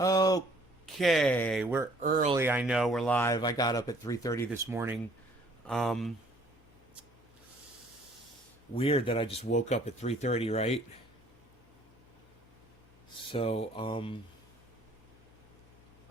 Okay, we're early. I know we're live. I got up at 3:30 this morning. Weird that I just woke up at 3:30, right? So,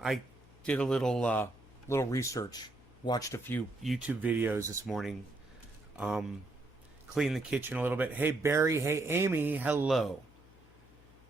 I did a little research. Watched a few YouTube videos this morning. Cleaned the kitchen a little bit. Hey Barry. Hey Amy. Hello.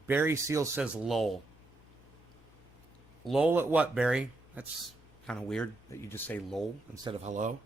Barry Seal says lol. Lol at what, Barry? That's kind of weird that you just say lol instead of hello.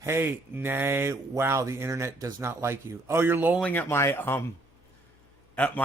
Hey, nay, wow, the internet does not like you. Oh, you're lolling at my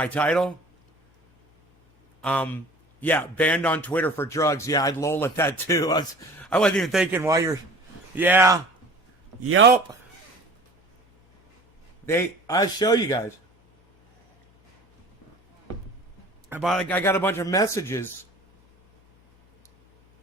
title? Yeah, banned on Twitter for drugs. Yeah, I'd lol at that too. I wasn't even thinking why you're... Yeah. Yup. I'll show you guys. I got a bunch of messages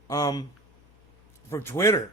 from Twitter.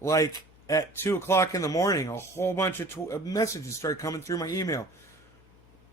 Like at 2 o'clock in the morning, a whole bunch of messages started coming through my email.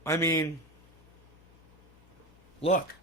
I mean, look.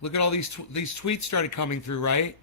Look at all these tweets started coming through, right?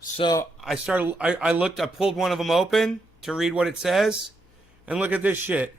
So I pulled one of them open to read what it says, and look at this shit.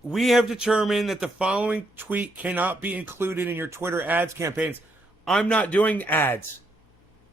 We have determined that the following tweet cannot be included in your Twitter ads campaigns. I'm not doing ads,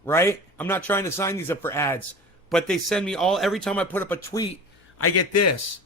right? I'm not trying to sign these up for ads, but they send me every time I put up a tweet, I get this.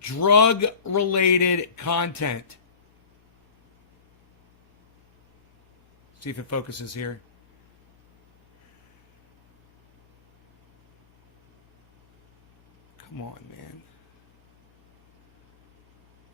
Drug-related content. See if it focuses here. Come on, man.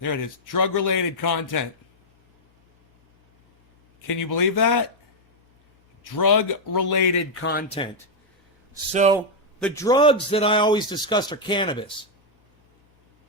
There it is. Drug-related content. Can you believe that? Drug-related content. So, the drugs that I always discuss are cannabis.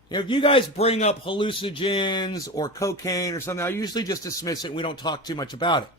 If you guys bring up hallucinogens or cocaine or something, I usually just dismiss it and we don't talk too much about it.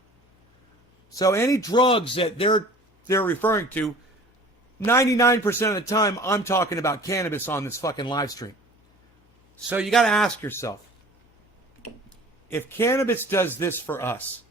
So any drugs that they're referring to, 99% of the time, I'm talking about cannabis on this fucking live stream. So you got to ask yourself, if cannabis does this for us,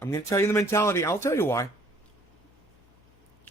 I'm going to tell you the mentality. I'll tell you why.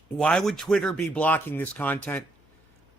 Why would Twitter be blocking this content?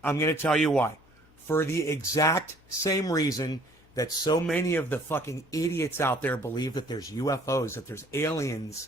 I'm going to tell you why. For the exact same reason that so many of the fucking idiots out there believe that there's UFOs, that there's aliens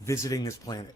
visiting this planet.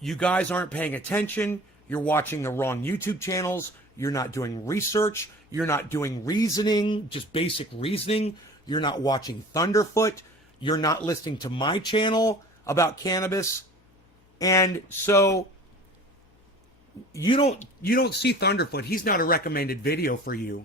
You guys aren't paying attention. You're watching the wrong YouTube channels. You're not doing research. You're not doing reasoning, just basic reasoning. You're not watching Thunderfoot. You're not listening to my channel about cannabis. And so you don't see Thunderfoot. He's not a recommended video for you.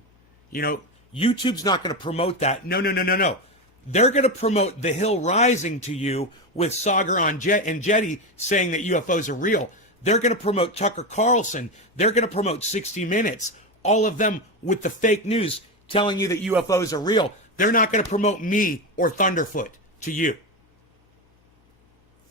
You know, YouTube's not going to promote that. No. They're going to promote The Hill Rising to you with Sagar and Jetty saying that UFOs are real. They're going to promote Tucker Carlson. They're going to promote 60 Minutes. All of them with the fake news telling you that UFOs are real. They're not going to promote me or Thunderfoot to you.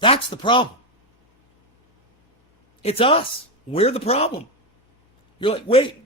That's the problem. It's us. We're the problem. You're like, wait,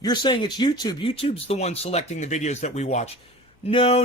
you're saying it's YouTube. YouTube's the one selecting the videos that we watch. No.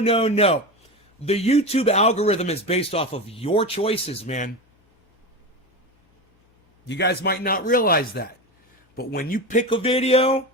The YouTube algorithm is based off of your choices, man. You guys might not realize that. But when you pick a video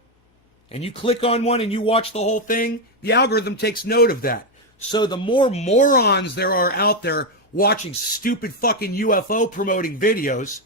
and you click on one and you watch the whole thing, the algorithm takes note of that. So the more morons there are out there watching stupid fucking UFO promoting videos,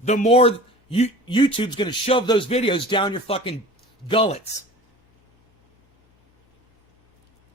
the more YouTube's going to shove those videos down your fucking gullets.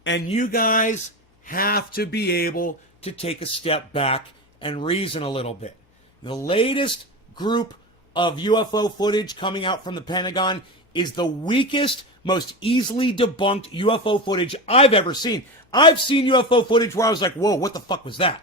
And you guys have to be able to take a step back and reason a little bit. The latest group of UFO footage coming out from the Pentagon is the weakest, most easily debunked UFO footage I've ever seen. I've seen UFO footage where I was like, whoa, what the fuck was that?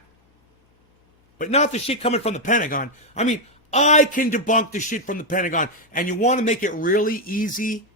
But not the shit coming from the Pentagon. I mean, I can debunk the shit from the Pentagon. And you want to make it really easy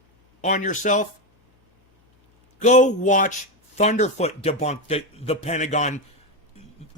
on yourself? Go watch Thunderfoot debunk the Pentagon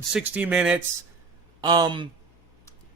60 Minutes.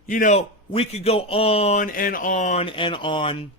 You know, we could go on and on and on.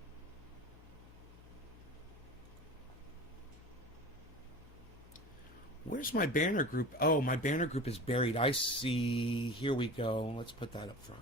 Where's my banner group? Oh, my banner group is buried. I see. Here we go. Let's put that up front.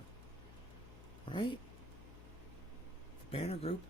Right? The banner group.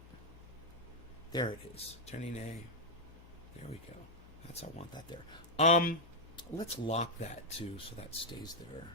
There it is. Jenny Nay. There we go. I want that there. Let's lock that too, so that stays there.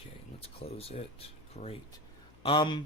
Okay, let's close it. Great. Let's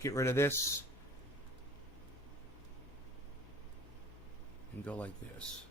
get rid of this. And go like this.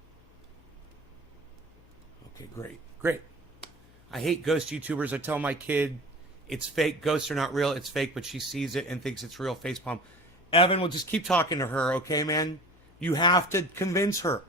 Okay, great. Great. I hate ghost YouTubers. I tell my kid it's fake. Ghosts are not real. It's fake, but she sees it and thinks it's real. Facepalm. Evan, we'll just keep talking to her, okay, man? You have to convince her.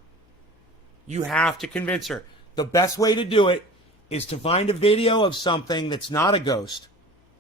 You have to convince her. The best way to do it is to find a video of something that's not a ghost,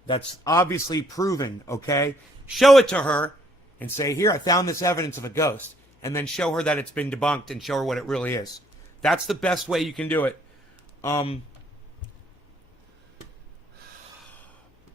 that's obviously proven, okay? Show it to her and say, here, I found this evidence of a ghost. And then show her that it's been debunked and show her what it really is. That's the best way you can do it.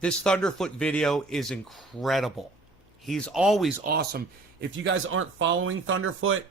This Thunderfoot video is incredible. He's always awesome. If you guys aren't following Thunderfoot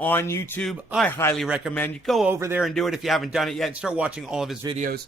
on YouTube, I highly recommend you go over there and do it if you haven't done it yet and start watching all of his videos.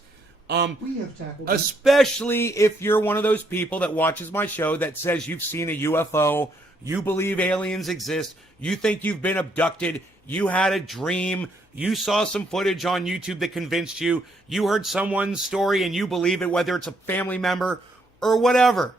We have tackled especially if you're one of those people that watches my show that says you've seen a UFO, you believe aliens exist, you think you've been abducted, you had a dream, you saw some footage on YouTube that convinced you, you heard someone's story and you believe it, whether it's a family member or whatever.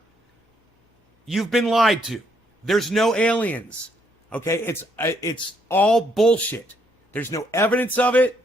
You've been lied to. There's no aliens. Okay? It's all bullshit. There's no evidence of it.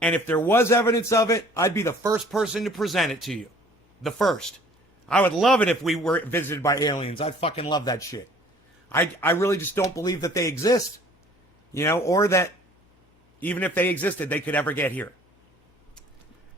And if there was evidence of it, I'd be the first person to present it to you. The first. I would love it if we were visited by aliens. I'd fucking love that shit. I really just don't believe that they exist. You know, or that even if they existed, they could ever get here.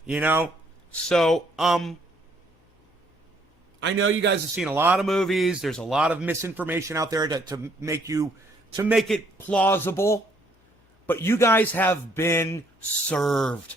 You know? So, I know you guys have seen a lot of movies. There's a lot of misinformation out there to make it plausible. But you guys have been served.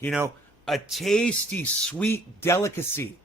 You know, a tasty, sweet delicacy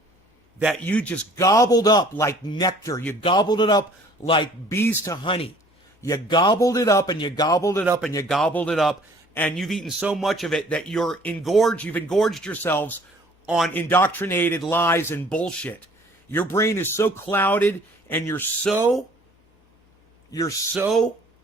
that you just gobbled up like nectar. You gobbled it up like bees to honey. You gobbled it up and you gobbled it up and you gobbled it up. And you've eaten so much of it that you've engorged yourselves on indoctrinated lies and bullshit. Your brain is so clouded and you're so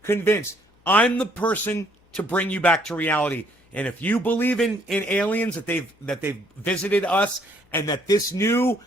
convinced. I'm the person to bring you back to reality. And if you believe in aliens, that they've visited us, and that this new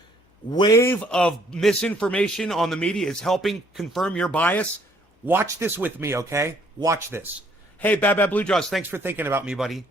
wave of misinformation on the media is helping confirm your bias, watch this with me, okay? Watch this. Hey, Bad Bad Blue Jaws, thanks for thinking about me, buddy.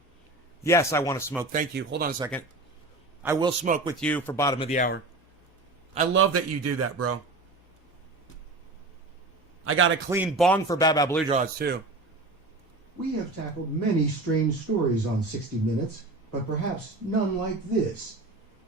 Yes, I want to smoke. Thank you. Hold on a second. I will smoke with you for bottom of the hour. I love that you do that, bro. I got a clean bong for Bad Bad Blue Jaws, too. We have tackled many strange stories on 60 Minutes, but perhaps none like this.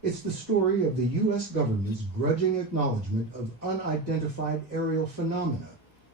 It's the story of the U.S. government's grudging acknowledgement of unidentified aerial phenomena,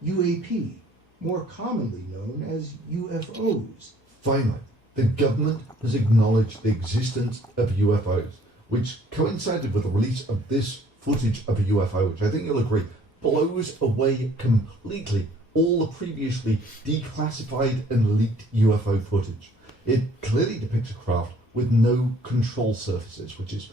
UAP, more commonly known as UFOs. Finally, the government has acknowledged the existence of UFOs, which coincided with the release of this footage of a UFO, which I think you'll agree blows away completely all the previously declassified and leaked UFO footage. It clearly depicts a craft with no control surfaces, which is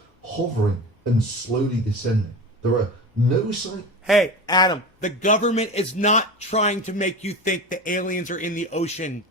hovering and slowly descending. There are no signs. Hey, Adam, the government is not trying to make you think the aliens are in the ocean.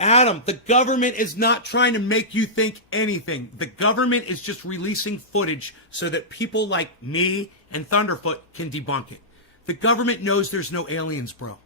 Adam, the government is not trying to make you think anything. The government is just releasing footage so that people like me and Thunderfoot can debunk it. The government knows there's no aliens, bro.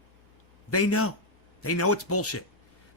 They know. They know it's bullshit.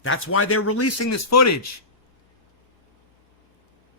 That's why they're releasing this footage.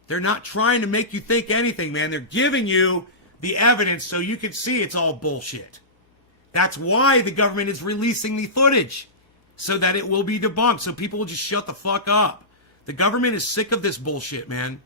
They're not trying to make you think anything, man. They're giving you the evidence so you can see it's all bullshit. That's why the government is releasing the footage, so that it will be debunked, so people will just shut the fuck up. The government is sick of this bullshit, man.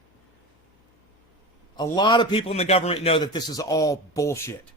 A lot of people in the government know that this is all bullshit.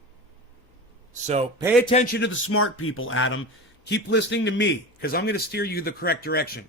So pay attention to the smart people, Adam. Keep listening to me, because I'm going to steer you the correct direction.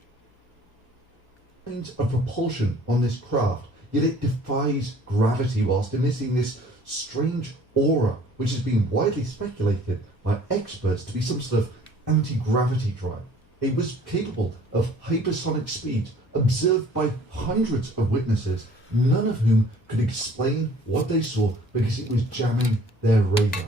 kinds of propulsion on this craft, yet it defies gravity whilst emitting this strange aura, which has been widely speculated by experts to be some sort of anti-gravity drive. It was capable of hypersonic speed observed by hundreds of witnesses, none of whom could explain what they saw because it was jamming their radar.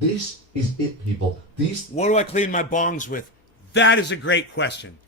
This is it, people. What do I clean my bongs with? That is a great question.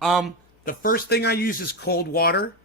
The first thing I use is cold water.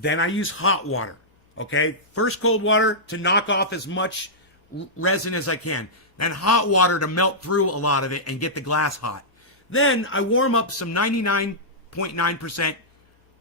Then I use hot water. Okay? First cold water to knock off as much resin as I can. Then hot water to melt through a lot of it and get the glass hot. Then I warm up some 99.9%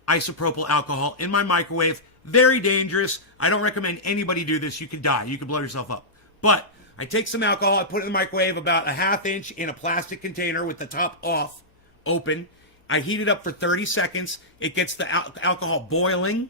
isopropyl alcohol in my microwave. Very dangerous. I don't recommend anybody do this. You could die. You could blow yourself up. But I take some alcohol, I put it in the microwave about a ½ inch in a plastic container with the top off, open. I heat it up for 30 seconds. It gets the alcohol boiling.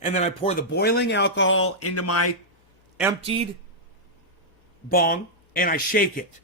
And then I pour the boiling alcohol into my emptied bong and I shake it.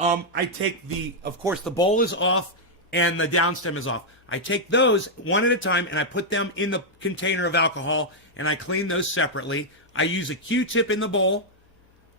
I take of course, the bowl is off and the downstem is off. I take those one at a time and I put them in the container of alcohol and I clean those separately. I use a Q-tip in the bowl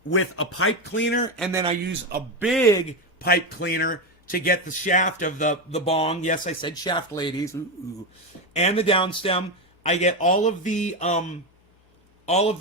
with a pipe cleaner, and then I use a big pipe cleaner to get the shaft of the bong. Yes, I said shaft, ladies. Ooh. And the downstem. I get all of the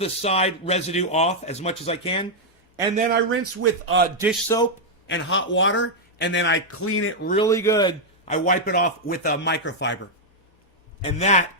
side residue off as much as I can, and then I rinse with dish soap and hot water, and then I clean it really good. I wipe it off with a microfiber, and that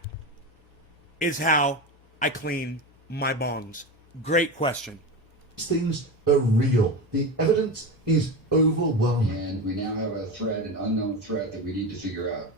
is how I clean my bongs. Great question. These things are real. The evidence is overwhelming. And we now have a threat, an unknown threat that we need to figure out.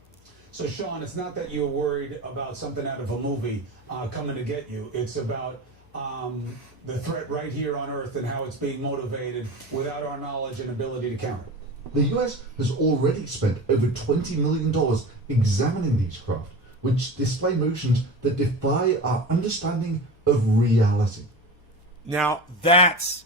So, Sean, it's not that you're worried about something out of a movie coming to get you. It's about the threat right here on Earth and how it's being motivated without our knowledge and ability to counter. The US has already spent over $20 million examining these craft, which display motions that defy our understanding of reality. Now, that's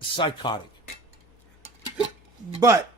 psychotic. But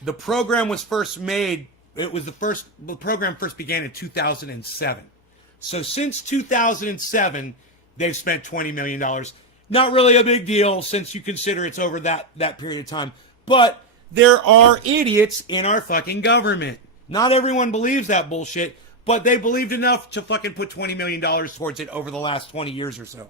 the program was first made, the program first began in 2007. So since 2007, they've spent $20 million. Not really a big deal since you consider it's over that period of time. But there are idiots in our fucking government. Not everyone believes that bullshit, but they believed enough to fucking put $20 million towards it over the last 20 years or so.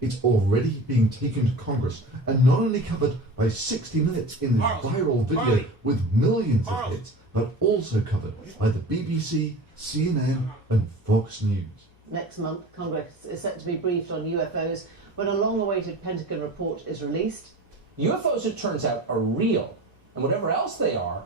It's already being taken to Congress and not only covered by 60 Minutes in the viral video with millions of hits, but also covered by the BBC, CNN, and Fox News. Next month, Congress is set to be briefed on UFOs when a long-awaited Pentagon report is released. UFOs, it turns out, are real, and whatever else they are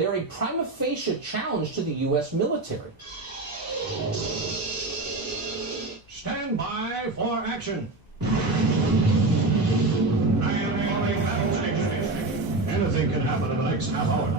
a prima facie challenge to the U.S. military. Stand by for action. Anything can happen in the next half hour.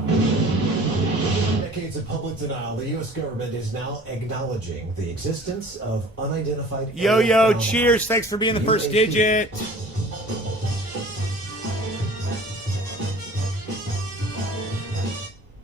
Decades of public denial, the U.S. government is now acknowledging the existence of unidentified... Yo, cheers. Thanks for being the first digit.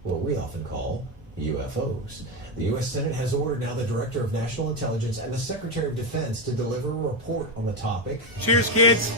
What we often call UFOs. The U.S. Senate has ordered now the Director of National Intelligence and the Secretary of Defense to deliver a report on the topic. Cheers, kids.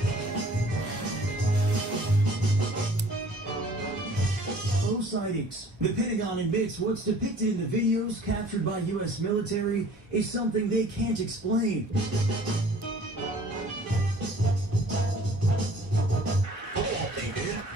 Sightings. The Pentagon admits what's depicted in the videos captured by U.S. military is something they can't explain.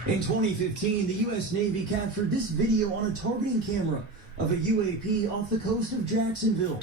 In 2015, the U.S. Navy captured this video on a targeting camera of a UAP off the coast of Jacksonville.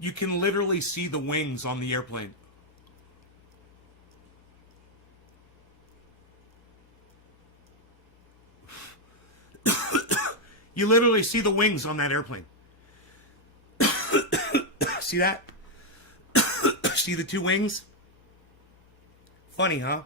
You can literally see the wings on the airplane. You literally see the wings on that airplane. See that? See the two wings? Funny, huh?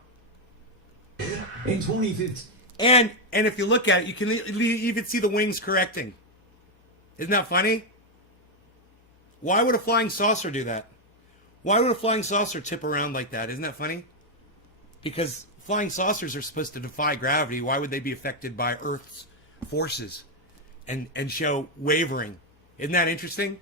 In 2015. And if you look at it, you can even see the wings correcting. Isn't that funny? Why would a flying saucer do that? Why would a flying saucer tip around like that? Isn't that funny? Because flying saucers are supposed to defy gravity. Why would they be affected by Earth's forces and show wavering? Isn't that interesting?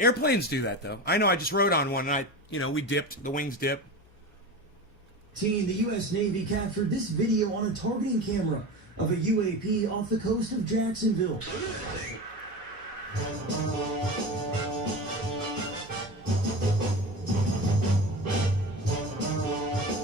Airplanes do that, though. I know. I just rode on one, and we dipped. The wings dip. The U.S. Navy captured this video on a targeting camera of a UAP off the coast of Jacksonville.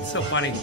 It's so funny.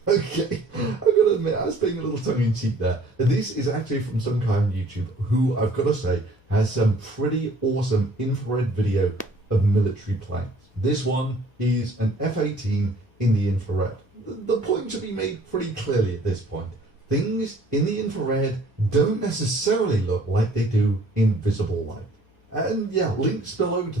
Okay, I've got to admit, I was being a little tongue-in-cheek there. This is actually from some guy on YouTube who, I've got to say, has some pretty awesome infrared video of military planes. This one is an F-18 in the infrared. The point should be made pretty clearly at this point. Things in the infrared don't necessarily look like they do in visible light. And yeah, links below to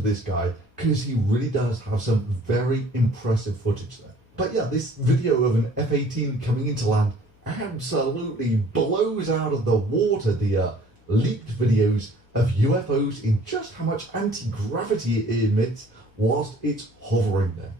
this guy, because he really does have some very impressive footage there. But yeah, this video of an F-18 coming into land absolutely blows out of the water the leaked videos of UFOs in just how much anti-gravity it emits whilst it's hovering there.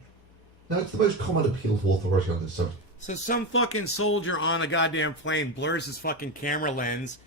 Now, it's the most common appeal to authority on this subject. So some fucking soldier on a goddamn plane blurs his fucking camera lens,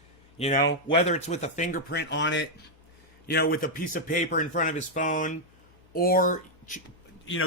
whether it's with a fingerprint on it, with a piece of paper in front of his phone, or,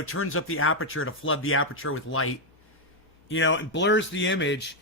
turns up the aperture to flood the aperture with light, and blurs the image,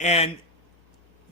and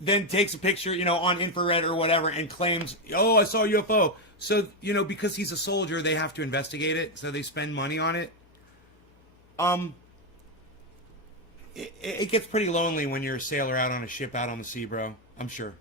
then takes a picture, on infrared or whatever, and claims, oh, I saw a UFO. So, because he's a soldier, they have to investigate it, so they spend money on it. It gets pretty lonely when you're a sailor out on a ship out on the sea, bro. I'm sure.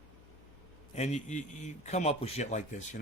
And you come up with shit like this,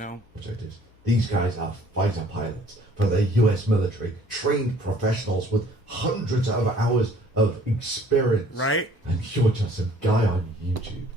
These guys are fighter pilots for the US military, trained professionals with hundreds of hours of experience. Right? And you're just some guy on YouTube.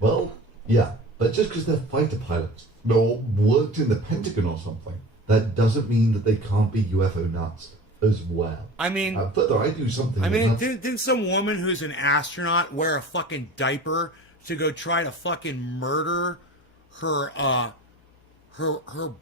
Well, yeah, but just because they're fighter pilots or worked in the Pentagon or something, that doesn't mean that they can't be UFO nuts as well. I mean, further, I do something. Didn't some woman who's an astronaut wear a fucking diaper to go try to fucking murder her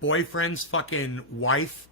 boyfriend's fucking wife?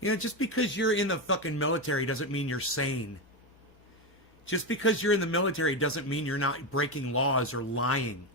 Just because you're in the fucking military doesn't mean you're sane. Just because you're in the military doesn't mean you're not breaking laws or lying.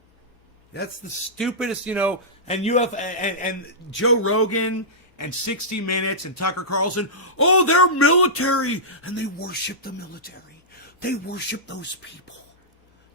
That's the stupidest, and and Joe Rogan and 60 Minutes and Tucker Carlson, oh, they're military, and they worship the military. They worship those people.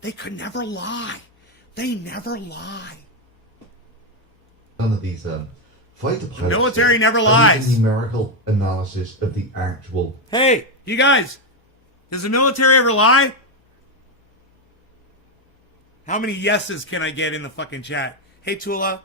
They could never lie. They never lie. None of these fighter pilots. The military never lies. Numerical analysis of the actual. Hey, you guys, does the military ever lie? How many yeses can I get in the fucking chat? Hey, Tula.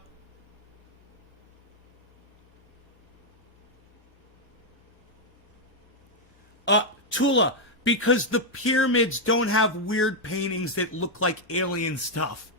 Tula, because the pyramids don't have weird paintings that look like alien stuff.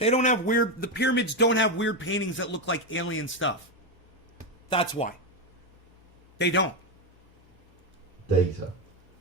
The pyramids don't have weird paintings that look like alien stuff. That's why. They don't. Data.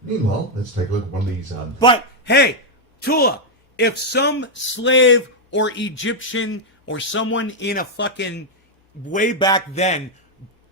Meanwhile, let's take a look at one of these. But, hey, Tula, if some slave or Egyptian or someone in a fucking way back then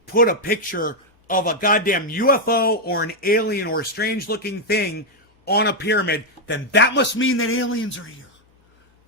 put a picture of a goddamn UFO or an alien or a strange looking thing on a pyramid, then that must mean that aliens are here.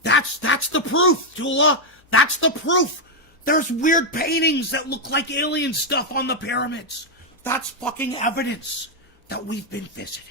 That's the proof, Tula. That's the proof. There's weird paintings that look like alien stuff on the pyramids. That's fucking evidence that we've been visited.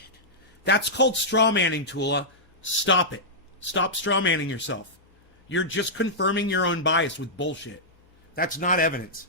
That's called straw manning, Tula. Stop it. Stop straw manning yourself. You're just confirming your own bias with bullshit. That's not evidence.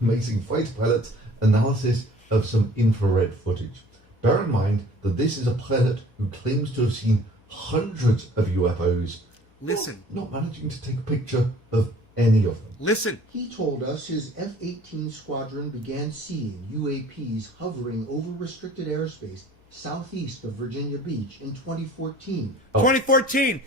Amazing fighter pilot analysis of some infrared footage. Bear in mind that this is a pilot who claims to have seen hundreds of UFOs. Listen. Not managing to take a picture of any of them. Listen. He told us his F-18 squadron began seeing UAPs hovering over restricted airspace southeast of Virginia Beach in 2014. 2014.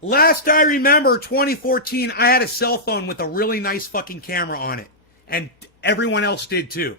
Last I remember, 2014, I had a cell phone with a really nice fucking camera on it. And everyone else did too.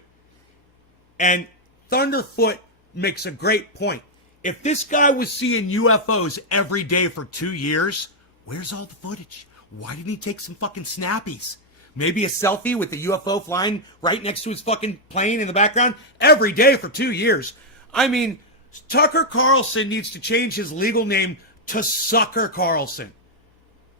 And Thunderfoot makes a great point. If this guy was seeing UFOs every day for 2 years, where's all the footage? Why didn't he take some fucking snappies? Maybe a selfie with the UFO flying right next to his fucking plane in the background every day for 2 years. I mean, Tucker Carlson needs to change his legal name to Sucker Carlson.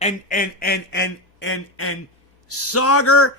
And Saagar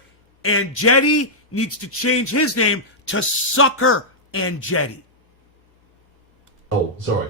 Enjeti needs to change his name to Sucker Enjeti. Oh, sorry.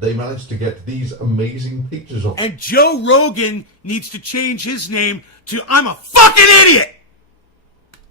They managed to get these amazing pictures of And Joe Rogan needs to change his name to I'm a fucking idiot!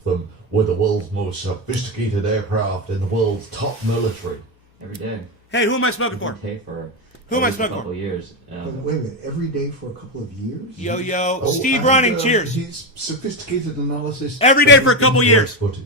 them with the world's most sophisticated aircraft in the world's top military. Every day. Hey, who am I smoking for? Okay, for Who am I at least a smoking couple for? of years. Wait a minute, every day for a couple of years? Yo, yo. Oh, Steve and, Running, cheers. His sophisticated analysis. Every day for a couple of years. footage.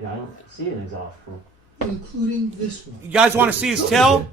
Yeah, I don't see an exhaust from. Including this one. You guys want to see his tail?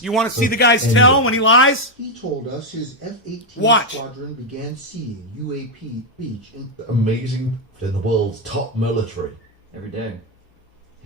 You want to see the guy's tail when he lies? He told us his F-18 Watch. squadron began seeing UAP beach in Amazing in the world's top military. Every day.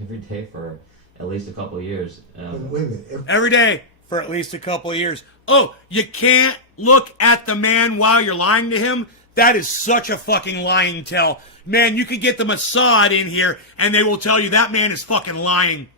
Every day for at least a couple of years. wait a minute. Every day for at least a couple of years. Oh, you can't look at the man while you're lying to him? That is such a fucking lying tell. Man, you could get the Mossad in here and they will tell you that man is fucking lying.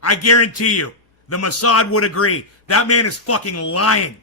I guarantee you, the Mossad would agree. That man is fucking lying.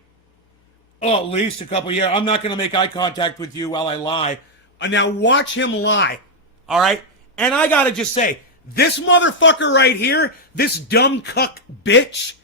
Oh, at least a couple of years. I'm not going to make eye contact with you while I lie. Now watch him lie. All right? And I got to just say, this motherfucker right here, this dumb cuck bitch,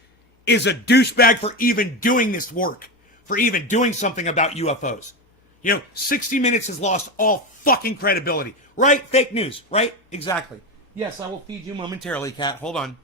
is a douchebag for even doing this work, for even doing something about UFOs. You know, 60 Minutes has lost all fucking credibility. Right? Fake news. Right? Exactly. Yes, I will feed you momentarily, Kat. Hold on.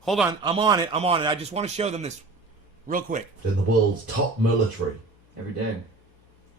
Hold on. I'm on it. I just want to show them this real quick. In the world's top military. Every day.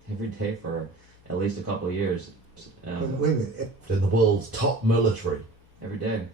Every day for at least a couple of years. wait a minute. In the world's top military. Every day.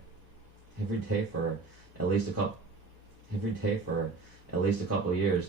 Every day for at least a couple. Every day for at least a couple of years.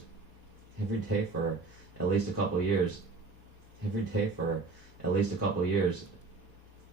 Every day for at least a couple of years. Every day for at least a couple of years.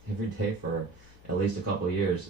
Every day for at least a couple of years.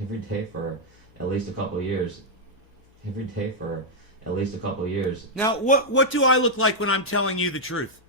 Every day for at least a couple of years. Every day for at least a couple of years. Now, what do I look like when I'm telling you the truth?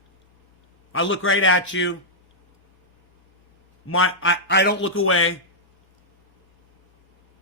I look right at you. I don't look away.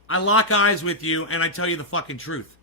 I lock eyes with you and I tell you the fucking truth.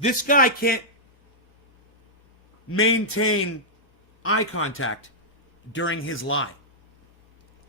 This guy can't maintain eye contact during his lie.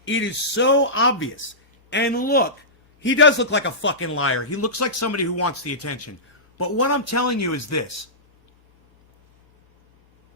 It is so obvious. And look, he does look like a fucking liar. He looks like somebody who wants the attention. But what I'm telling you is this.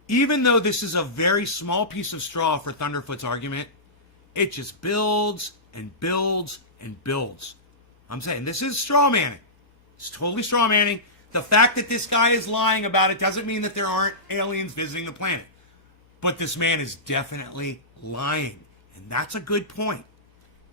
Even though this is a very small piece of straw for Thunderfoot's argument, it just builds and builds and builds. I'm saying this is straw manning. It's totally straw manning. The fact that this guy is lying about it doesn't mean that there aren't aliens visiting the planet. But this man is definitely lying. And that's a good point.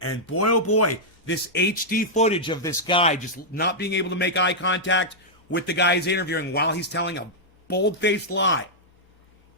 And boy, oh boy, this HD footage of this guy just not being able to make eye contact with the guy he's interviewing while he's telling a bold-faced lie.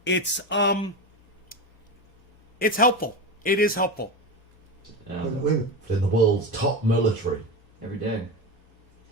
It's helpful. It is helpful. Wait a minute. In the world's top military. Every day.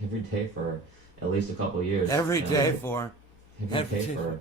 Every day for at least a couple of years. Every day for the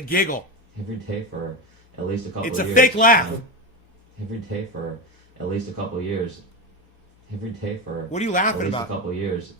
giggle. Every day for at least a couple It's of a years. fake laugh. Every day for at least a couple of years. Every day for What are you laughing at least about? a couple of years.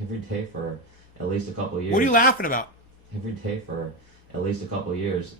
Every day for at least a couple of years. What are you laughing about? Every day for at least a couple of years.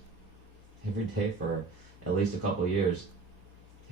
Every day for at least a couple of years.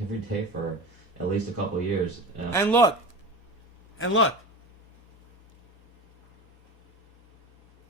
Every day for at least a couple of years. And look.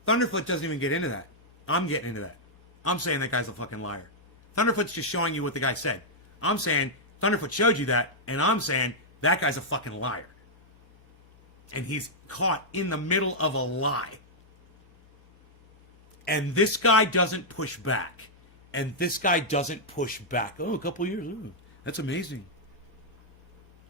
Thunderfoot doesn't even get into that. I'm getting into that. I'm saying that guy's a fucking liar. Thunderfoot's just showing you what the guy said. I'm saying Thunderfoot showed you that, and I'm saying that guy's a fucking liar. And he's caught in the middle of a lie. And this guy doesn't push back. Oh, a couple years. Ooh, that's amazing.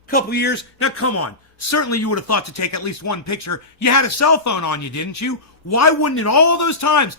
Couple years? Now, come on. Certainly you would have thought to take at least one picture. You had a cell phone on you, didn't you? Why wouldn't in all those times,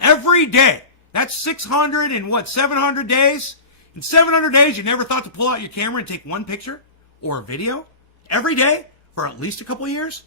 every day, that's 600 and 700 days? In 700 days, you never thought to pull out your camera and take one picture or a video? Every day? For at least a couple of years?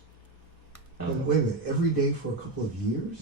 Wait a minute, every day for a couple of years?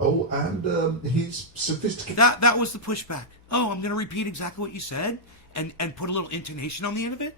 Oh, and he's sophisticated. That was the pushback. Oh, I'm going to repeat exactly what you said and put a little intonation on the end of it.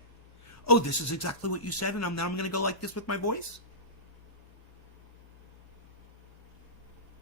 Oh, this is exactly what you said, and now I'm going to go like this with my voice.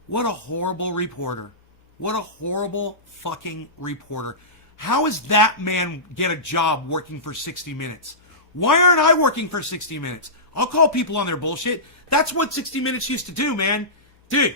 What a horrible reporter. What a horrible fucking reporter. How does that man get a job working for 60 Minutes? Why aren't I working for 60 Minutes? I'll call people on their bullshit. That's what 60 Minutes used to do, man. Dude,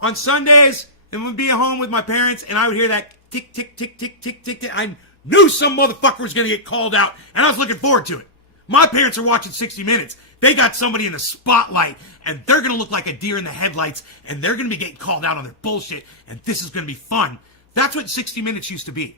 on Sundays, and would be at home with my parents, and I would hear that tick, tick, tick, tick, tick, tick, tick. I knew some motherfucker was going to get called out, and I was looking forward to it. My parents are watching 60 Minutes. They got somebody in the spotlight, and they're going to look like a deer in the headlights, and they're going to be getting called out on their bullshit, and this is going to be fun. That's what 60 Minutes used to be.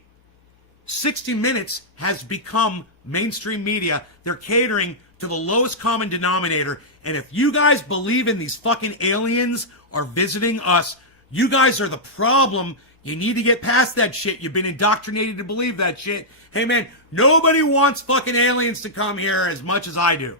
60 Minutes has become mainstream media. They're catering to the lowest common denominator, and if you guys believe in these fucking aliens are visiting us, you guys are the problem. You need to get past that shit. You've been indoctrinated to believe that shit. Hey man, nobody wants fucking aliens to come here as much as I do.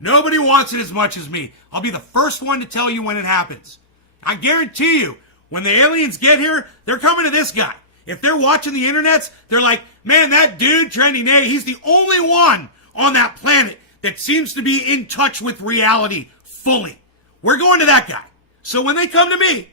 Nobody wants it as much as me. I'll be the first one to tell you when it happens. I guarantee you, when the aliens get here, they're coming to this guy. If they're watching the internets, they're like, man, that dude, Trendy Nate, he's the only one on that planet that seems to be in touch with reality fully. We're going to that guy. So when they come to me,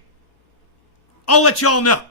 I'll let y'all know.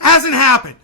Hasn't happened.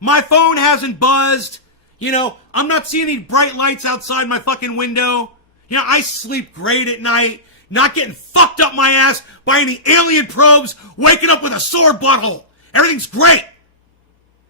My phone hasn't buzzed. You know, I'm not seeing any bright lights outside my fucking window. You know, I sleep great at night. Not getting fucked up my ass by any alien probes, waking up with a sore butthole. Everything's great.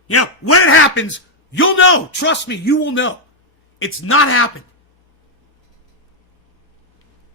You know, when it happens, you'll know. Trust me, you will know. It's not happened.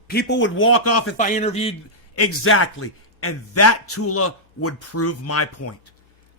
People would walk off if I interviewed exactly. And that, Tula, would prove my point.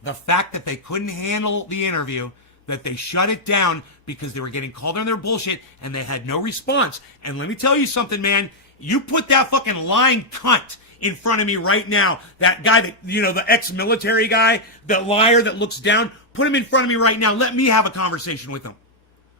The fact that they couldn't handle the interview, that they shut it down because they were getting called on their bullshit and they had no response. And let me tell you something, man. You put that fucking lying cunt in front of me right now. That guy that, you know, the ex-military guy, the liar that looks down, put him in front of me right now. Let me have a conversation with him.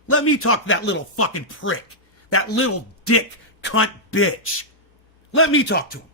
Let me talk to that little fucking prick. That little dick cunt bitch. Let me talk to him.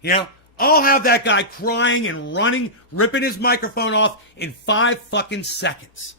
You know, I'll have that guy crying and running, ripping his microphone off in 5 fucking seconds.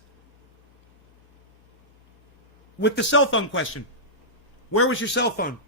With the cell phone question. Where was your cell phone?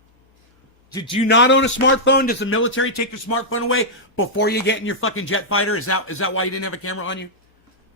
Did you not own a smartphone? Does the military take your smartphone away before you get in your fucking jet fighter? Is that why you didn't have a camera on you?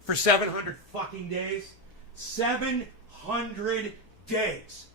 For 700 fucking days? 700 days.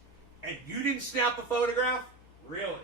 And you didn't snap a photograph? Really?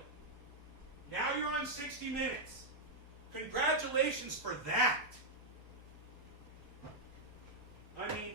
Now you're on 60 Minutes. Congratulations for that. I mean,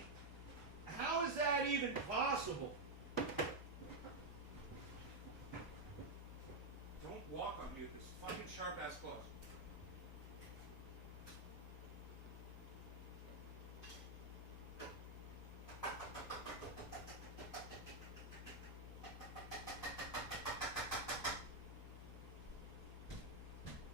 how is that even possible? Don't walk on me with this fucking sharp-ass clothes.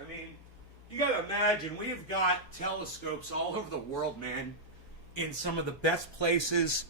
I mean, you gotta imagine, we've got telescopes all over the world, man, in some of the best places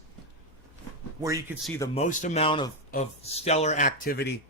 where you could see the most amount of stellar activity.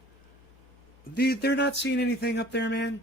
They're not seeing anything up there, man.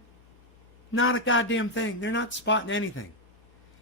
Not a goddamn thing. They're not spotting anything.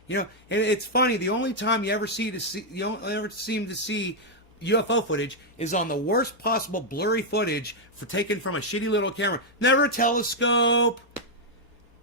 You know, it's funny. The only time you ever seem to see UFO footage is on the worst possible blurry footage taken from a shitty little camera. Never a telescope.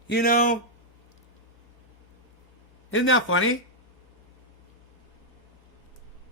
You know? Isn't that funny?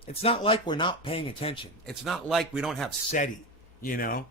It's not like we're not paying attention. It's not like we don't have SETI, you know?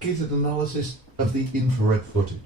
Gated analysis of the infrared footage.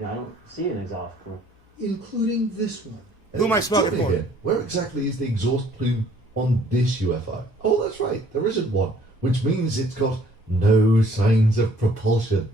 Yeah, I don't see an exhaust plume. Including this one. Who am I smoking for? Again, where exactly is the exhaust plume on this UFO? Oh, that's right, there isn't one, which means it's got no signs of propulsion.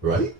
Right?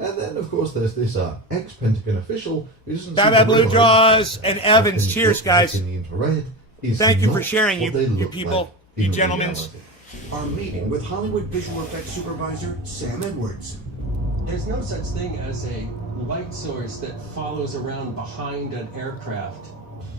And then, of course, there's this ex-Pentagon official who doesn't Bad Blue Jaws and Evans. Cheers, guys. In the infrared is Thank you for not sharing, what they you look people, like you in gentlemen. reality. Our meeting with Hollywood visual effects supervisor Sam Edwards. There's no such thing as a light source that follows around behind an aircraft.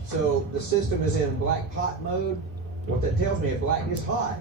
So the system is in black pot mode. What that tells me is black is hot.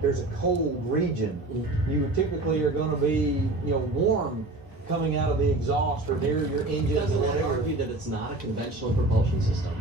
There's a cold region. You typically are going to be, warm coming out of the exhaust or near your engine or Doesn't that whatever. argue that it's not a conventional propulsion system?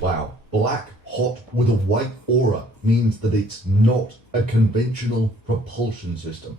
Wow. Black, hot, with a white aura means that it's not a conventional propulsion system.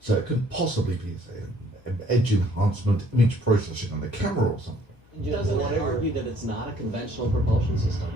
So it couldn't possibly be, say, an edge enhancement, image processing on the camera or something. Doesn't that argue that it's not a conventional propulsion system?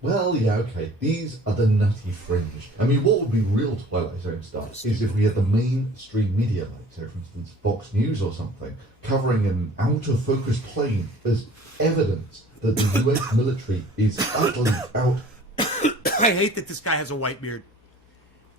Well, yeah, okay. These are the nutty fringe. I mean, what would be real Twilight Zone stuff is if we had the mainstream media, like, say, for instance, Fox News or something, covering an out-of-focus plane as evidence that the US military is utterly out. I hate that this guy has a white beard.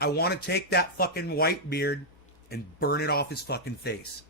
I want to take that fucking white beard and burn it off his fucking face.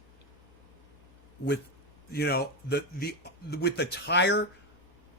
With, with the tire,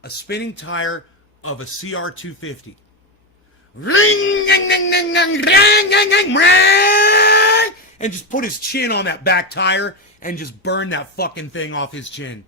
a spinning tire of a CR250. And just put his chin on that back tire and just burn that fucking thing off his chin.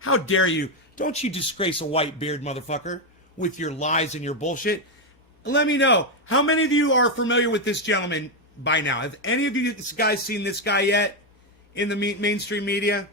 How dare you? Don't you disgrace a white beard, motherfucker, with your lies and your bullshit. Let me know, how many of you are familiar with this gentleman by now? Have any of you guys seen this guy yet in the mainstream media?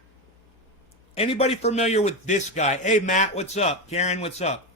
Anybody familiar with this guy? Hey, Matt, what's up? Karen, what's up?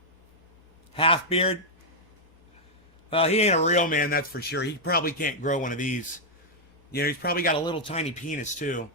Half beard? Well, he ain't a real man, that's for sure. He probably can't grow one of these. He's probably got a little tiny penis, too.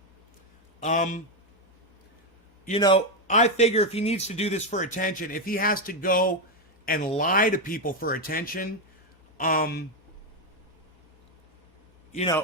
I figure if he needs to do this for attention, if he has to go and lie to people for attention,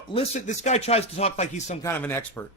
listen, this guy tries to talk like he's some kind of an expert.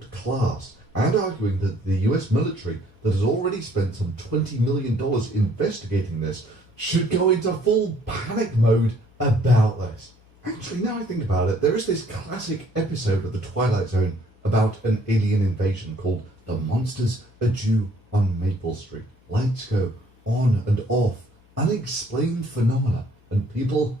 Class, and arguing that the US military, that has already spent some $20 million investigating this, should go into full panic mode about this. Actually, now I think about it, there is this classic episode of The Twilight Zone about an alien invasion called The Monsters Are Due on Maple Street. Lights go on and off, unexplained phenomena, and people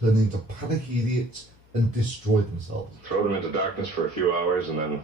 turn into panicky idiots and destroy themselves. Throw them into darkness for a few hours and then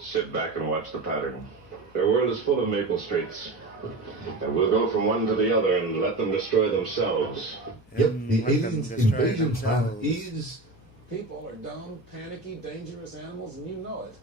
sit back and watch the pattern. Their world is full of Maple Streets. And we'll go from one to the other and let them destroy themselves. Yep, the aliens invasion plan is... People are dumb, panicky, dangerous animals, and you know it.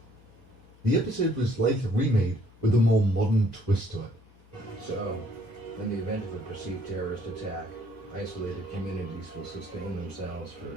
The episode was later remade with a more modern twist to it. So, in the event of a perceived terrorist attack, isolated communities will sustain themselves for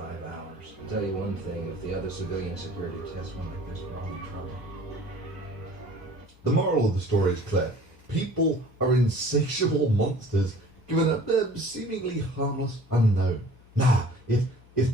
5 hours. I'll tell you one thing, if the other civilian security tests one like this, we're all in trouble. The moral of the story is clear. People are insatiable monsters given a seemingly harmless unknown. Nah, it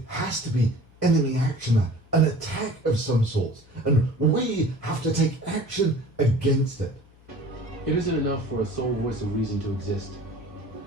has to be enemy action, an attack of some sort, and we have to take action against it. It isn't enough for a sole voice of reason to exist.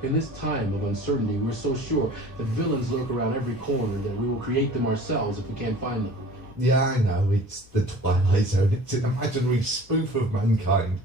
In this time of uncertainty, we're so sure that villains lurk around every corner that we will create them ourselves if we can't find them. Yeah, I know, it's the Twilight Zone. It's an imaginary spoof of mankind.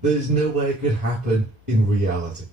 There's no way it could happen in reality.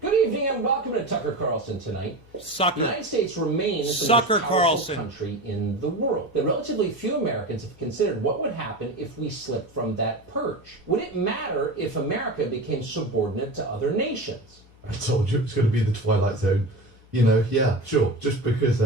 Good evening and welcome to Tucker Carlson tonight. Sucker. The United States remains the Sucker most powerful Carlson. country in the world. But relatively few Americans have considered what would happen if we slipped from that perch. Would it matter if America became subordinate to other nations? I told you it was going to be the Twilight Zone. Yeah, sure. Just because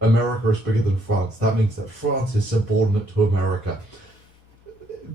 America is bigger than France, that means that France is subordinate to America.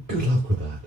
Good luck with that.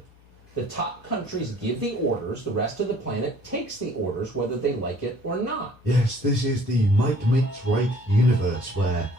The top countries give the orders, the rest of the planet takes the orders whether they like it or not. Yes, this is the might makes right universe where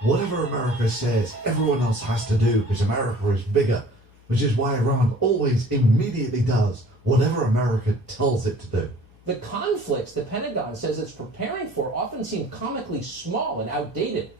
whatever America says, everyone else has to do because America is bigger, which is why Iran always immediately does whatever America tells it to do. The conflicts the Pentagon says it's preparing for often seem comically small and outdated,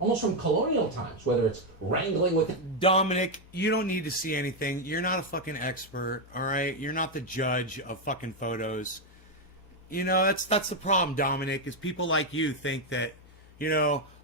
almost from colonial times, whether it's wrangling with... Dominic, you don't need to see anything. You're not a fucking expert, all right? You're not the judge of fucking photos. That's the problem, Dominic, is people like you think that,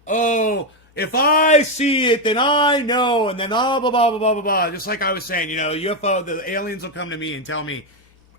oh, if I see it, then I know, and then blah, blah, blah, blah, blah, blah. Just like I was saying, UFO, the aliens will come to me and tell me,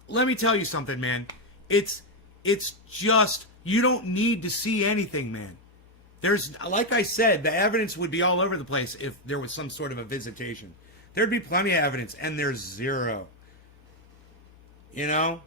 let me tell you something, man. It's just, you don't need to see anything, man. There's, like I said, the evidence would be all over the place if there was some sort of a visitation. There'd be plenty of evidence, and there's zero. You know?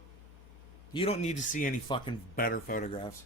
You don't need to see any fucking better photographs.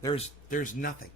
There's nothing.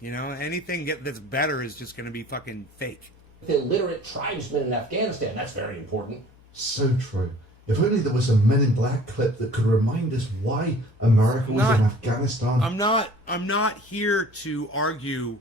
You know? Anything that's better is just going to be fucking fake. The illiterate tribesmen in Afghanistan, that's very important. So true. If only there was a Men in Black clip that could remind us why America was in Afghanistan. I'm not here to argue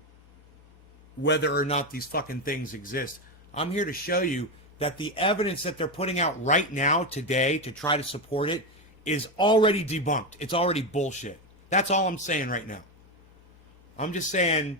whether or not these fucking things exist. I'm here to show you that the evidence that they're putting out right now, today, to try to support it, is already debunked. It's already bullshit. That's all I'm saying right now. I'm just saying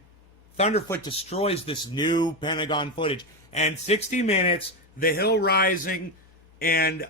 Thunderfoot destroys this new Pentagon footage. And 60 Minutes, The Hill Rising, and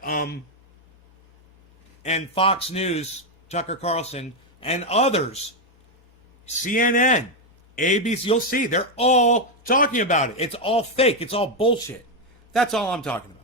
Fox News, Tucker Carlson, and others, CNN, ABC, you'll see, they're all talking about it. It's all fake. It's all bullshit. That's all I'm talking about.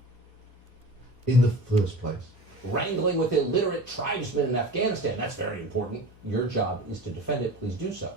In the first place. Wrangling with illiterate tribesmen in Afghanistan, that's very important. Your job is to defend it. Please do so.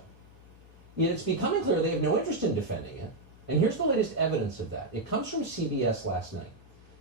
Yet it's becoming clear they have no interest in defending it. And here's the latest evidence of that. It comes from CBS last night.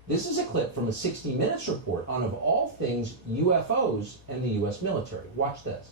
This is a clip from a 60 Minutes report on, of all things, UFOs and the U.S. military. Watch this.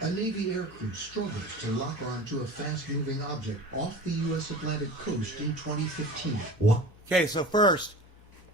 A Navy aircrew struggles to lock onto a fast-moving object off the U.S. Atlantic coast in 2015. What? Okay, so first,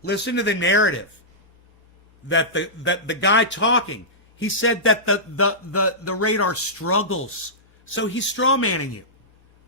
listen to the narrative that the guy talking, he said that the radar struggles. So he's straw-manning you.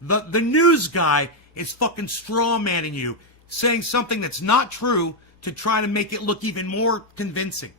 The news guy is fucking straw-manning you, saying something that's not true to try to make it look even more convincing.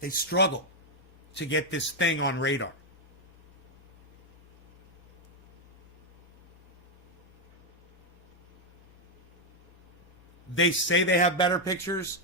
They struggle to get this thing on radar. They say they have better pictures.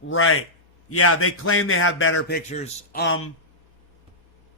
Right. Yeah, they claim they have better pictures.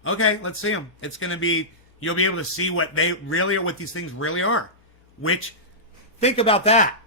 Okay, let's see them. It's going to be, you'll be able to see what they really, what these things really are. Which, think about that.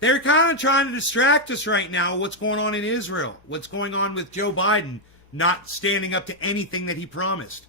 They're kind of trying to distract us right now, what's going on in Israel. What's going on with Joe Biden not standing up to anything that he promised.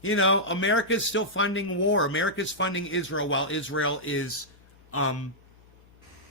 You know, America's still funding war. America's funding Israel while Israel is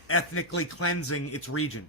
ethnically cleansing its region.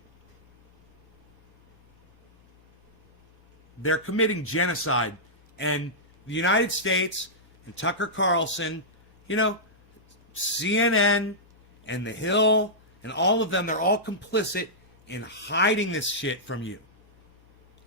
They're committing genocide. And the United States and Tucker Carlson, you know, CNN and The Hill and all of them, they're all complicit in hiding this shit from you.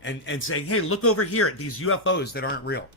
And saying, hey, look over here at these UFOs that aren't real.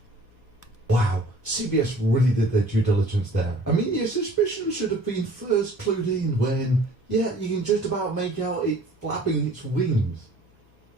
Wow, CBS really did their due diligence there. I mean, your suspicion should have been first clued in when, yeah, you can just about make out it flapping its wings.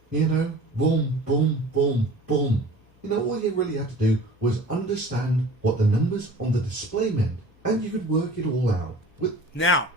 You know, boom, boom, boom, boom. You know, all you really had to do was understand what the numbers on the display meant, and you could work it all out. Now,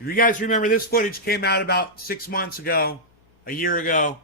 if you guys remember, this footage came out about 6 months ago, a year ago,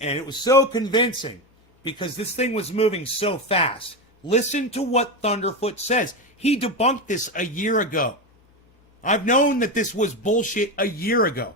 and it was so convincing because this thing was moving so fast. Listen to what Thunderfoot says. He debunked this a year ago. I've known that this was bullshit a year ago.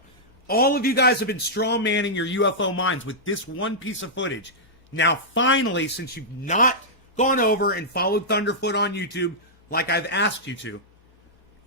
All of you guys have been straw-manning your UFO minds with this one piece of footage. Now, finally, since you've not gone over and followed Thunderfoot on YouTube like I've asked you to,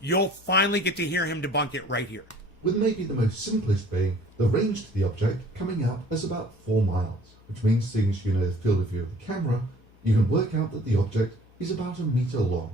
you'll finally get to hear him debunk it right here. With maybe the most simplest being the range to the object coming up as about 4 miles, which means seeing as you know the field of view of the camera, you can work out that the object is about 1 meter long,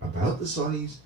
about the size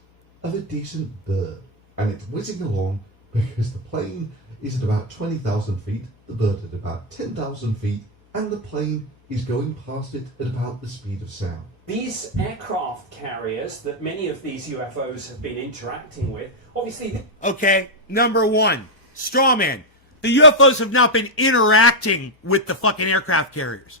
of a decent bird, and it's whizzing along because the plane is at about 20,000 feet, the bird at about 10,000 feet, and the plane is going past it at about the speed of sound. These aircraft carriers that many of these UFOs have been interacting with, obviously... Okay, number one, strawman. The UFOs have not been interacting with the fucking aircraft carriers.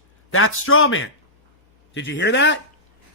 That's strawman. Did you hear that?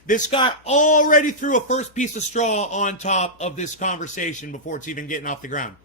This guy already threw a first piece of straw on top of this conversation before it's even getting off the ground.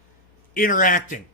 Interacting.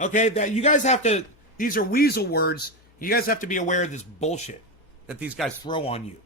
Okay, that you guys have to, these are weasel words. You guys have to be aware of this bullshit that these guys throw on you.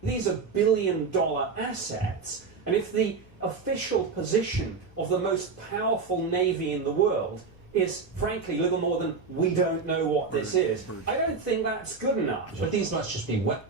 These are billion-dollar assets, and if the official position of the most powerful navy in the world is, frankly, little more than we don't know what this is, I don't think that's good enough. But these must just be what?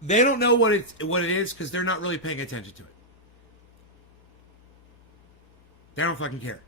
They don't know what it is because they're not really paying attention to it. They don't fucking care.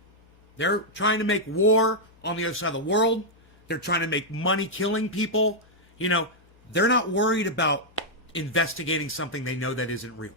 They're trying to make war on the other side of the world. They're trying to make money killing people. You know, they're not worried about investigating something they know that isn't real.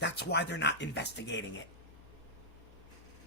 That's why they're not investigating it.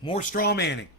More straw manning.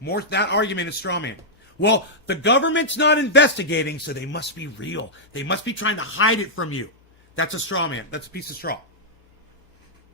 That argument is straw manning. Well, the government's not investigating, so they must be real. They must be trying to hide it from you. That's a straw man. That's a piece of straw.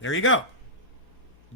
There you go.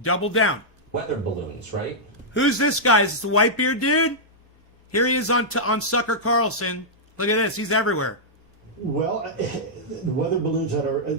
Double down. Weather balloons, right? Who's this guy? Is this the Whitebeard dude? Here he is on Sucker Carlson. Look at this. He's everywhere. Well, the weather balloons that are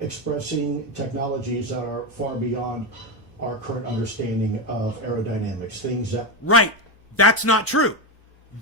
expressing technologies that are far beyond our current understanding of aerodynamics. Things that... Right. That's not true.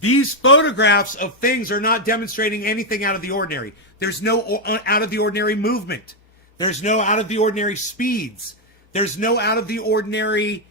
These photographs of things are not demonstrating anything out of the ordinary. There's no out of the ordinary movement. There's no out of the ordinary speeds. There's no out of the ordinary,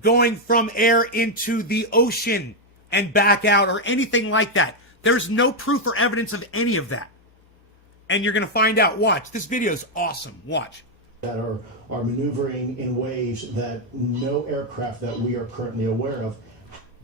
going from air into the ocean and back out or anything like that. There's no proof or evidence of any of that. And you're going to find out. Watch. This video is awesome. Watch. That are maneuvering in ways that no aircraft that we are currently aware of.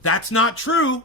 That's not true.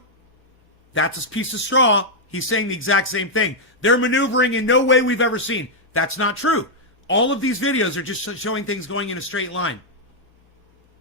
That's a piece of straw. He's saying the exact same thing. They're maneuvering in no way we've ever seen. That's not true. All of these videos are just showing things going in a straight line.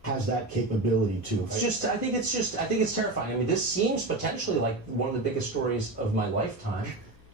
Has that capability to. I think it's terrifying. I mean, this seems potentially like one of the biggest stories of my lifetime.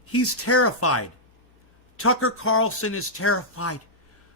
He's terrified. Tucker Carlson is terrified.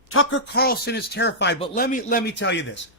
Tucker Carlson is terrified, but let me tell you this.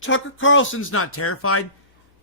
Tucker Carlson's not terrified.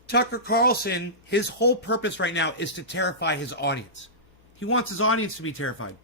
Tucker Carlson, his whole purpose right now is to terrify his audience. He wants his audience to be terrified.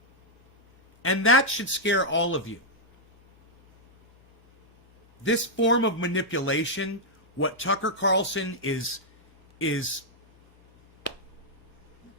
And that should scare all of you. This form of manipulation, what Tucker Carlson is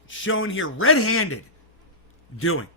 shown here red-handed doing,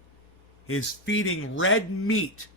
is feeding red meat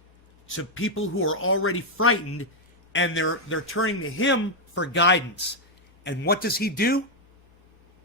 to people who are already frightened, and they're turning to him for guidance. And what does he do?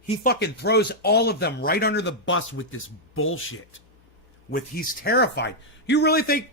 He fucking throws all of them right under the bus with this bullshit. He's terrified. Do you really think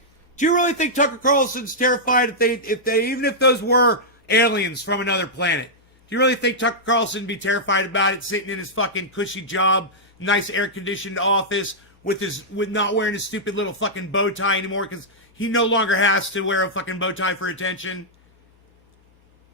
Tucker Carlson's terrified even if those were aliens from another planet? Do you really think Tucker Carlson would be terrified about it, sitting in his fucking cushy job, nice air-conditioned office, with not wearing his stupid little fucking bow tie anymore because he no longer has to wear a fucking bow tie for attention?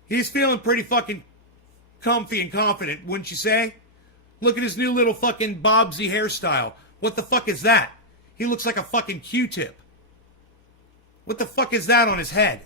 He's feeling pretty fucking comfy and confident, wouldn't you say? Look at his new little fucking Bobsy hairstyle. What the fuck is that? He looks like a fucking Q-tip. What the fuck is that on his head?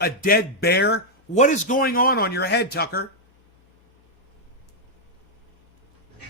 A dead bear? What is going on your head, Tucker?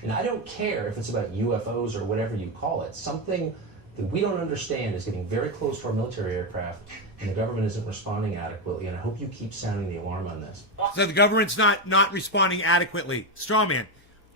And I don't care if it's about UFOs or whatever you call it. Something that we don't understand is getting very close to our military aircraft, and the government isn't responding adequately, and I hope you keep sounding the alarm on this. So the government's not responding adequately. Strawman.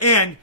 And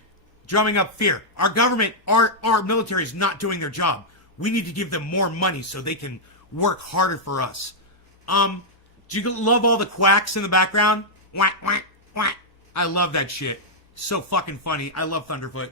drumming up fear. Our government, our military is not doing their job. We need to give them more money so they can work harder for us. Do you love all the quacks in the background? Quack, quack, quack. I love that shit. So fucking funny. I love Thunderfoot.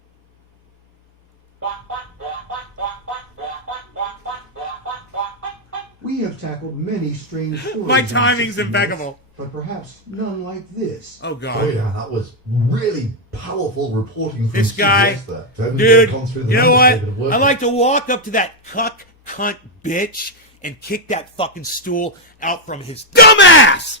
We have tackled many strange stories. My on timing's 60 impeccable. Minutes, but perhaps none like this. Oh, God. Oh, yeah, that was really powerful reporting from This guy, CBS there. dude, Gone through the you know numbers, what? they could have worked I it. like to walk up to that cunt bitch and kick that fucking stool out from his dumb ass!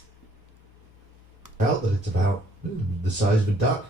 Out that it's about the size of a duck,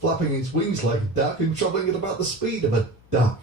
flapping its wings like a duck and travelling at about the speed of a duck.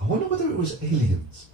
I wonder whether it was aliens.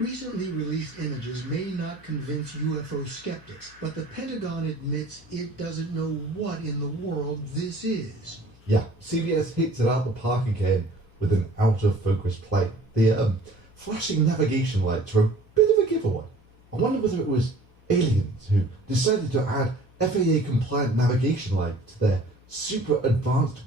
Recently released images may not convince UFO skeptics, but the Pentagon admits it doesn't know what in the world this is. Yeah, CBS hits it out the park again with an out-of-focus plane. The flashing navigation lights are a bit of a giveaway. I wonder whether it was aliens who decided to add FAA-compliant navigation light to their super advanced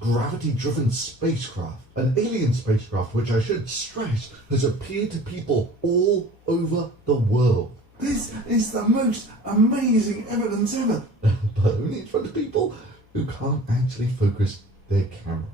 gravity-driven spacecraft. An alien spacecraft, which I should stress, has appeared to people all over the world. This is the most amazing evidence ever. But only in front of people who can't actually focus their camera.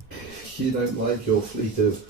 You don't like your fleet of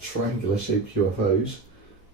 triangular-shaped UFOs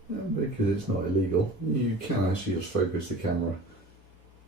because it's not illegal. You can actually just focus the camera,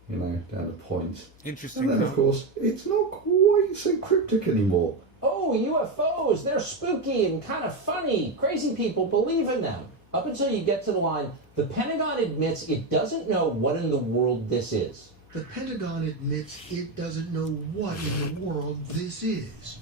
you know, down a point. Interesting. And then, of course, it's not quite so cryptic anymore. Oh, UFOs, they're spooky and kind of funny. Crazy people believe in them. Up until you get to the line, the Pentagon admits it doesn't know what in the world this is. The Pentagon admits it doesn't know what in the world this is.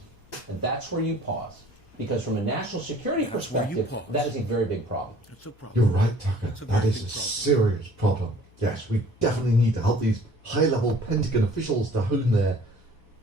And that's where you pause. Because from a national security perspective, that is a very big problem. That's a problem. You're right, Tucker. That is a serious problem. Yes, we definitely need to help these high-level Pentagon officials to hone their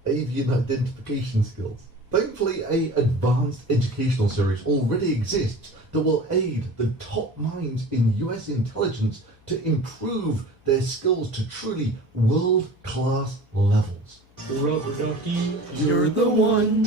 avian identification skills. Thankfully, an advanced educational series already exists that will aid the top minds in US intelligence to improve their skills to truly world-class levels. Rubber ducky, You're the one.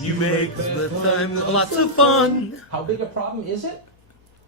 You make the time lots of fun. How big a problem is it?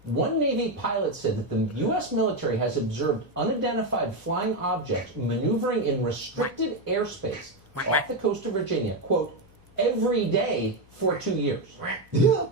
One Navy pilot said that the U.S. military has observed unidentified flying objects maneuvering in restricted airspace off the coast of Virginia, quote, every day for 2 years. Yeah,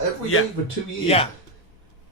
every day for 2 years. Yeah.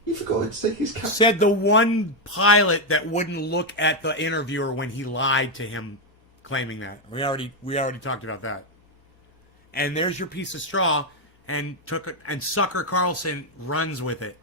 You forgot to take his cap. Said the one pilot that wouldn't look at the interviewer when he lied to him, claiming that. We already talked about that. And there's your piece of straw, and Sucker Carlson runs with it.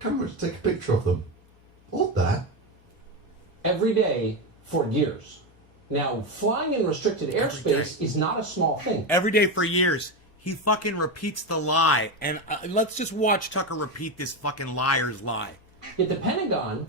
Cameras, take a picture of them. What that? Every day for years. Now, flying in restricted airspace is not a small thing. Every day for years. He fucking repeats the lie. And let's just watch Tucker repeat this fucking liar's lie. Yet the Pentagon,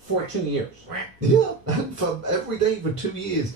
for 2 years. Yeah, and for every day for 2 years.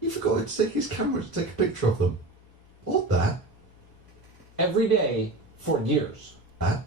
You forgot to take his camera to take a picture of them. What that? Every day for years. That?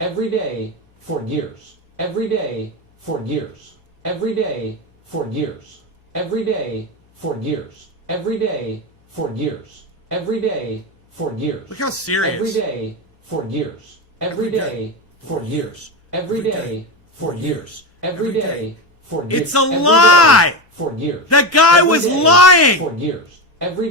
Every day for years. Every day for years. Every day for years. Every day for years. Every day for years. Every day for years. Look how serious. Every day for years. Every day for years. Every day for years. Every day for years. It's a lie! For years. The guy was lying! For years. Every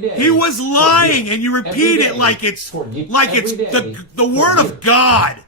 day. He was lying, and you repeat it like it's the word of God.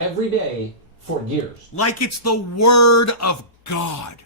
Every day for years. Like it's the word of God.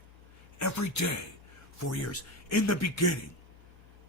Every day for years. In the beginning,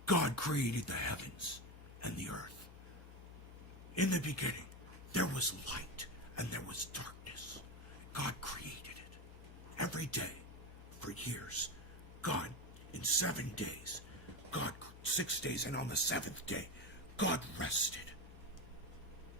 God created the heavens and the earth. In the beginning, there was light and there was darkness. God created it. Every day for years. God, in 7 days. God, 6 days, and on the 7th day, God rested.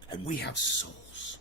And we have souls.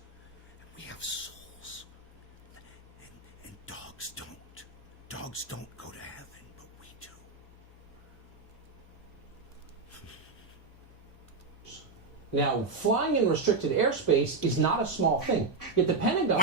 And we have souls. And dogs don't. Dogs don't go to heaven, but we do. Now, flying in restricted airspace is not a small thing. Yet the Pentagon,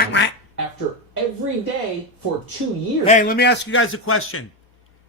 after every day for 2 years... Hey, let me ask you guys a question.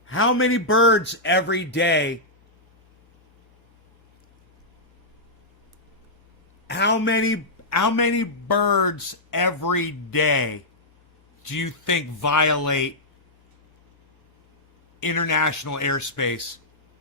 How many birds every day... How many birds every day do you think violate international airspace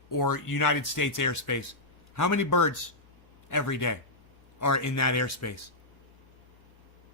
or United States airspace? How many birds every day are in that airspace?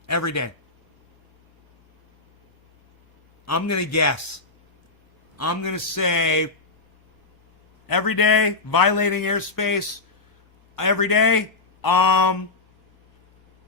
Every day. I'm going to guess. I'm going to say every day, violating airspace, every day,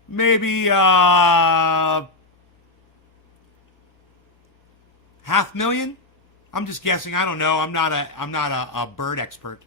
maybe 500,000. I'm just guessing. I don't know. I'm not a bird expert.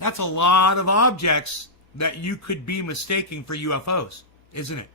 That's a lot of objects that you could be mistaking for UFOs, isn't it?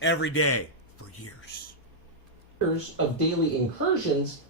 Every day for years. Of daily incursions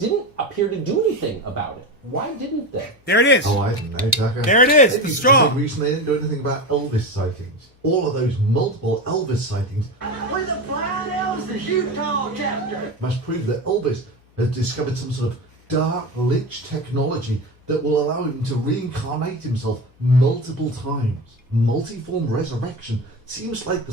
didn't appear to do anything about it. Why didn't they? There it is. Oh, I don't know, Tucker. There it is, Maybe the it's straw. the same reason they didn't do anything about Elvis sightings. All of those multiple Elvis sightings We're the Flying Elvis Utah chapter. must prove that Elvis has discovered some sort of dark lich technology that will allow him to reincarnate himself multiple times. Multiform resurrection seems like the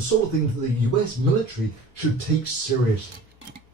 sort of thing that the US military should take seriously.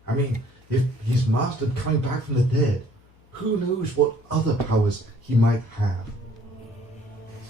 I mean, if he's mastered coming back from the dead, who knows what other powers he might have.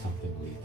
Something lethal.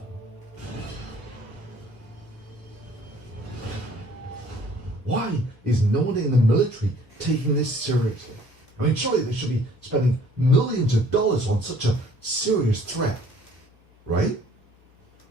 Why is no one in the military taking this seriously? I mean, surely they should be spending millions of dollars on such a serious threat, right?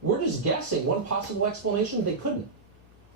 We're just guessing. One possible explanation, they couldn't.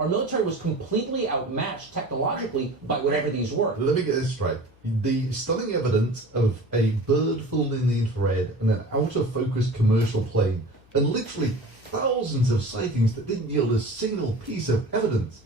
Our military was completely outmatched technologically by whatever these were. Let me get this straight. The stunning evidence of a bird flown in the infrared and an out-of-focus commercial plane, and literally thousands of sightings that didn't yield a single piece of evidence,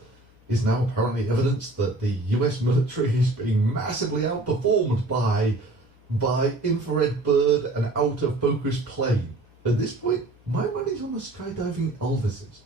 is now apparently evidence that the US military is being massively outperformed by infrared bird and out-of-focus plane. At this point, my money's on the skydiving Elvises.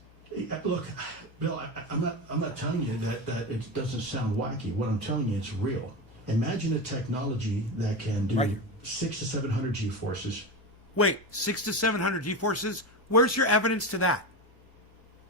Look, Bill, I'm not telling you that it doesn't sound wacky. What I'm telling you, it's real. Imagine a technology that can do 600 to 700 G-forces. Wait, 600 to 700 G-forces? Where's your evidence to that?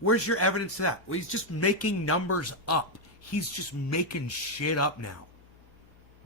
Where's your evidence to that? Well, he's just making numbers up. He's just making shit up now.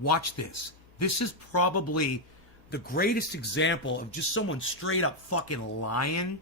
Watch this. This is probably the greatest example of just someone straight up fucking lying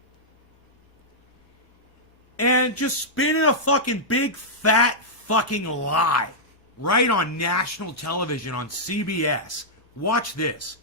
and just spinning a fucking big fat fucking lie right on national television on CBS. Watch this.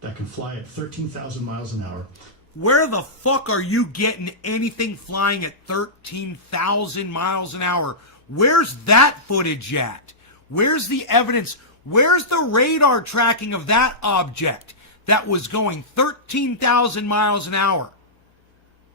That can fly at 13,000 miles an hour. Where the fuck are you getting anything flying at 13,000 miles an hour? Where's that footage at? Where's the evidence? Where's the radar tracking of that object that was going 13,000 miles an hour?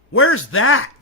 Where's that?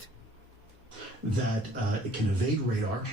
That it can evade radar.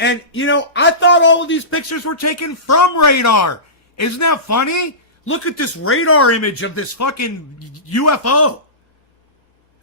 And, you know, I thought all of these pictures were taken from radar. Isn't that funny? Look at this radar image of this fucking UFO.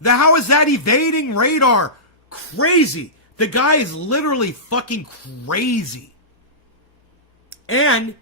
How is that evading radar? Crazy. The guy is literally fucking crazy. And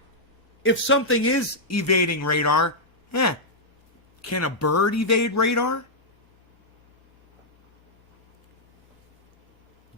if something is evading radar, can a bird evade radar?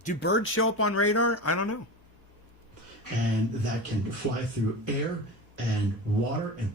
Do birds show up on radar? I don't know. And that can fly through air and water. And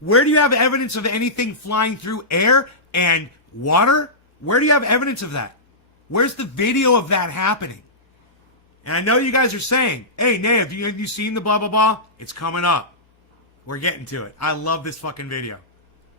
where do you have evidence of anything flying through air and water? Where do you have evidence of that? Where's the video of that happening? And I know you guys are saying, hey, Nate, have you seen the blah, blah, blah? It's coming up. We're getting to it. I love this fucking video.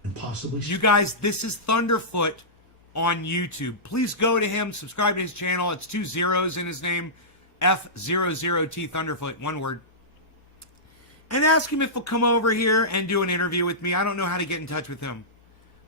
And possibly... You guys, this is Thunderfoot on YouTube. Please go to him, subscribe to his channel. It's 2 zeros in his name. F00T Thunderfoot, one word. And ask him if he'll come over here and do an interview with me. I don't know how to get in touch with him.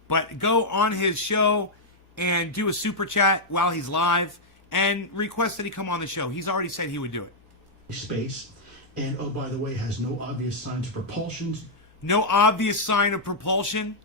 But go on his show and do a super chat while he's live and request that he come on the show. He's already said he would do it. Space. And, oh, by the way, has no obvious sign of propulsion. No obvious sign of propulsion?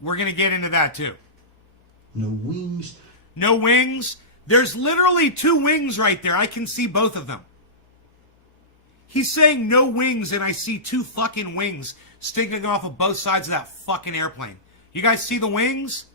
We're going to get into that, too. No wings. No wings? There's literally 2 wings right there. I can see both of them. He's saying no wings, and I see 2 fucking wings sticking off of both sides of that fucking airplane. You guys see the wings?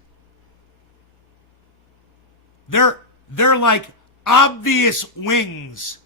They're like obvious wings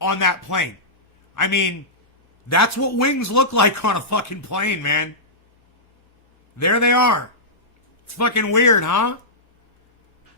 on that plane. I mean, that's what wings look like on a fucking plane, man. There they are. It's fucking weird, huh?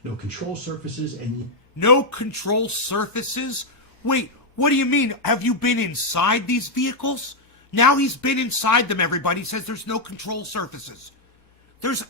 No control surfaces and... No control surfaces? Wait, what do you mean? Have you been inside these vehicles? Now he's been inside them, everybody. He says there's no control surfaces.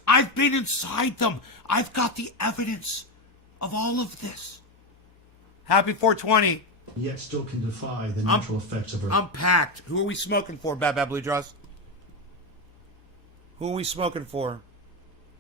I've been inside them. I've got the evidence of all of this. Happy 420. Yet still can defy the natural effects of Earth. I'm packed. Who are we smoking for, Bad Bad Blue Draws? Who are we smoking for?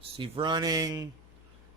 Steve Running,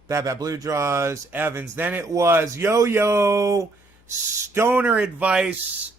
Bad Bad Blue Draws, Evans. Then it was Yo-Yo, Stoner Advice,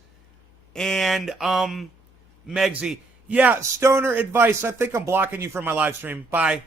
and Megsy. Yeah, Stoner Advice. I think I'm blocking you from my live stream. Bye.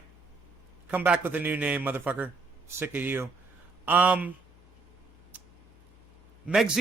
Come back with a new name, motherfucker. Sick of you. Megsy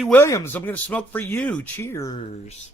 Williams, I'm going to smoke for you. Cheers.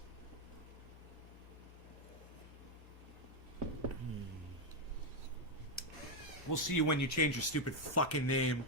We'll see you when you change your stupid fucking name.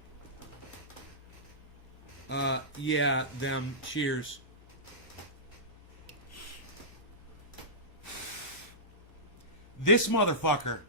Yeah, them. Cheers. This motherfucker.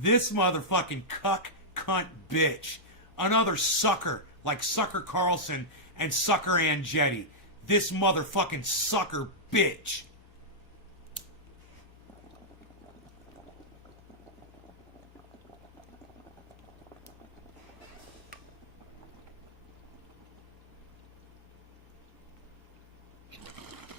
This motherfucking cuck, cunt, bitch. Another sucker like Sucker Carlson and Sucker Andretti. This motherfucking sucker bitch.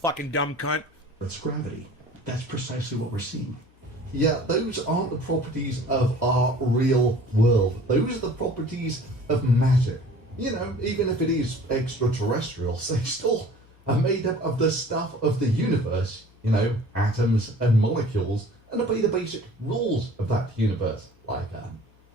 Fucking dumb cunt. It's gravity. That's precisely what we're seeing. Yeah, those aren't the properties of our real world. Those are the properties of magic. You know, even if it is extraterrestrials, they still are made up of the stuff of the universe, you know, atoms and molecules, and obey the basic rules of that universe, like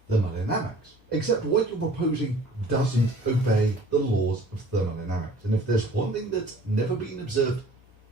thermodynamics. Except what you're proposing doesn't obey the laws of thermodynamics. And if there's one thing that's never been observed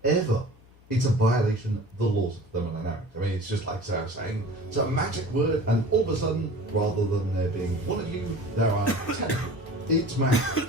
ever, it's a violation of the laws of thermodynamics. I mean, it's just like saying it's a magic word, and all of a sudden, rather than there being one of you, there are 10 of you. It's magic.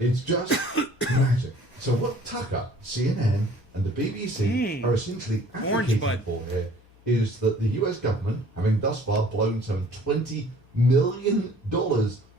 It's just magic. So what Tucker, CNN, and the BBC are essentially advocating for here is that the US government, having thus far blown some $20 million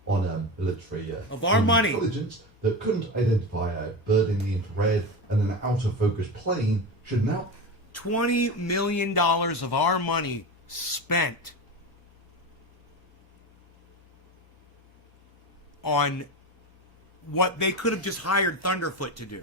on military of our money intelligence that couldn't identify a bird in the infrared and an out-of-focus plane, should now... $20 million of our money spent on what they could have just hired Thunderfoot to do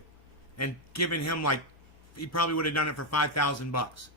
and given him, like, he probably would have done it for $5,000.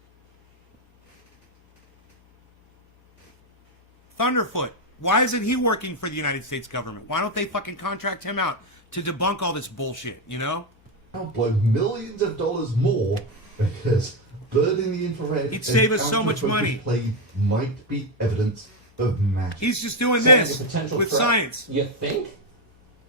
Thunderfoot, why isn't he working for the United States government? Why don't they fucking contract him out to debunk all this bullshit, you know? Now blow millions of dollars more because bird in the infrared he'd save us so much money. Play might be evidence of magic. He's just doing this with science. You think?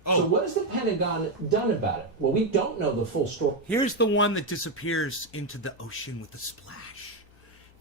Oh. So what has the Pentagon done about it? Well, we don't know the full story. Here's the one that disappears into the ocean with a splash.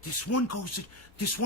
This one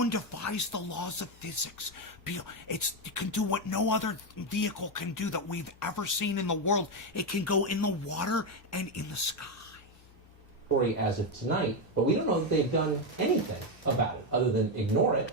defies the laws of physics. It can do what no other vehicle can do that we've ever seen in the world. It can go in the water and in the sky. As of tonight, but we don't know that they've done anything about it other than ignore it.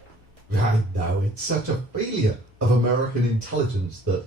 I know, it's such a failure of American intelligence that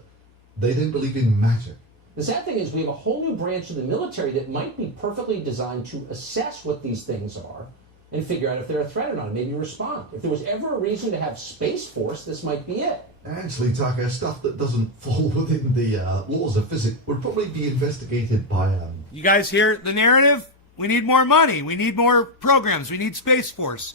they don't believe in magic. The sad thing is we have a whole new branch of the military that might be perfectly designed to assess what these things are and figure out if they're a threat or not, and maybe respond. If there was ever a reason to have Space Force, this might be it. Actually, Tucker, stuff that doesn't fall within the laws of physics would probably be investigated by... You guys hear the narrative? We need more money. We need more programs. We need Space Force.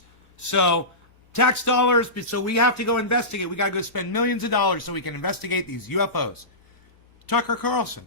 So, tax dollars, so we have to go investigate. We got to go spend millions of dollars so we can investigate these UFOs. Tucker Carlson,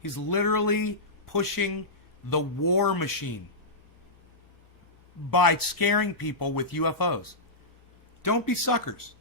he's literally pushing the war machine by scaring people with UFOs. Don't be suckers.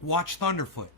Watch Thunderfoot.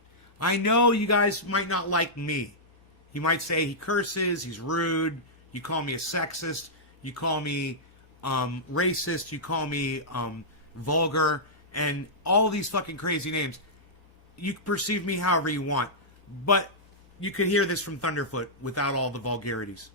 I know you guys might not like me. You might say he curses, he's rude, you call me a sexist, you call me racist, you call me vulgar, and all these fucking crazy names. You can perceive me however you want, but you could hear this from Thunderfoot without all the vulgarities.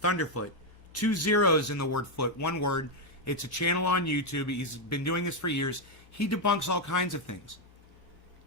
Thunderfoot, 2 zeros in the word foot, one word. It's a channel on YouTube. He's been doing this for years. He debunks all kinds of things.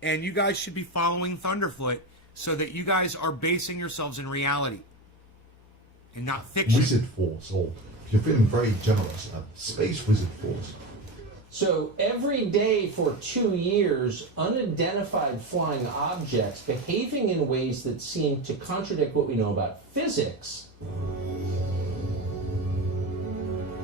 And you guys should be following Thunderfoot so that you guys are basing yourselves in reality and not fiction. Wizard Force, or if you're feeling very generous, Space Wizard Force. So every day for 2 years, unidentified flying objects behaving in ways that seem to contradict what we know about physics.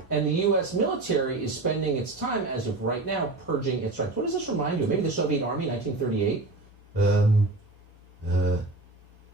And the U.S. military is spending its time, as of right now, purging its ranks. What does this remind you of? Maybe the Soviet Army, 1938?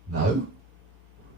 No.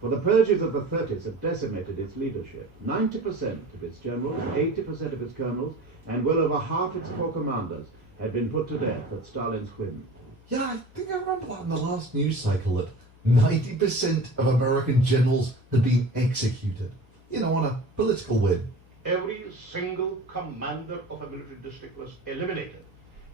But the purges of the 30s have decimated its leadership. 90% of its generals, 80% of its colonels, and well over half its corps commanders had been put to death at Stalin's whim. Yeah, I think I remember that in the last news cycle that 90% of American generals had been executed. You know, on a political whim. Every single commander of a military district was eliminated.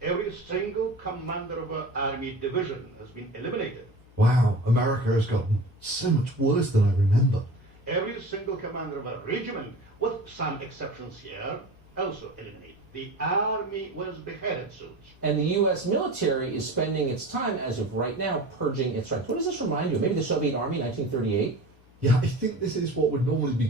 Every single commander of an army division has been eliminated. Wow, America has gotten so much worse than I remember. Every single commander of a regiment, with some exceptions here, also eliminated. The army was beheaded soon. And the U.S. military is spending its time, as of right now, purging its ranks. What does this remind you of? Maybe the Soviet Army, 1938? Yeah, I think this is what would normally be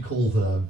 called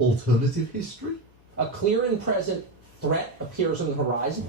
alternative history. A clear and present threat appears on the horizon.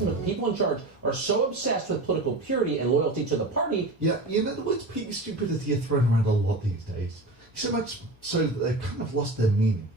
The people in charge are so obsessed with political purity and loyalty to the party. Yeah, you know, the words peak stupidity are thrown around a lot these days. So much so that they've kind of lost their meaning.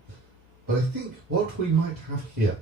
But I think what we might have here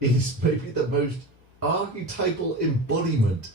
is maybe the most archetypal embodiment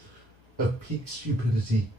of peak stupidity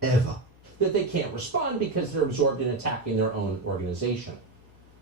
ever. That they can't respond because they're absorbed in attacking their own organization.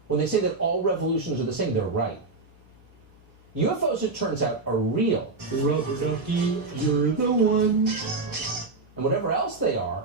When they say that all revolutions are the same, they're right. UFOs, it turns out, are real. Rubber ducky, you're the one. And whatever else they are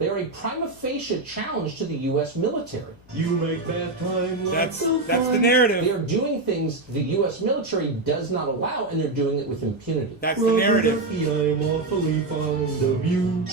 a prima facie challenge to the U.S. military. You make that time That's the narrative. They are doing things the U.S. military does not allow, and they're doing it with impunity. That's the narrative. Ducky, I'm awfully fond of you.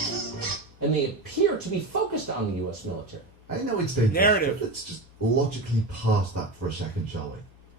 And they appear to be focused on the U.S. military. I know it's dangerous, Narrative. but let's just logically parse that for a second, shall we?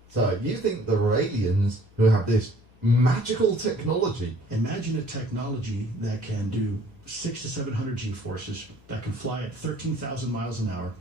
So, you think there are aliens who have this magical technology? Imagine a technology that can do 600 to 700 G-forces, that can fly at 13,000 miles an hour.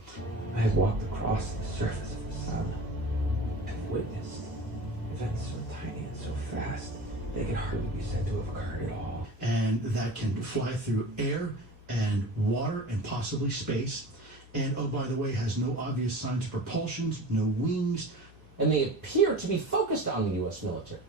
I have walked across the surface of the sun and witnessed events so tiny and so fast they can hardly be said to have occurred at all. And that can fly through air and water and possibly space. And, oh, by the way, has no obvious signs of propulsion, no wings. And they appear to be focused on the U.S. military.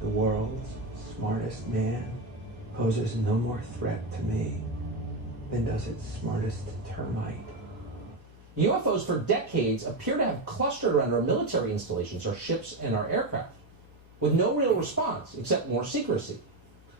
The world's smartest man poses no more threat to me than does its smartest termite. UFOs for decades appear to have clustered around our military installations, our ships and our aircraft, with no real response except more secrecy.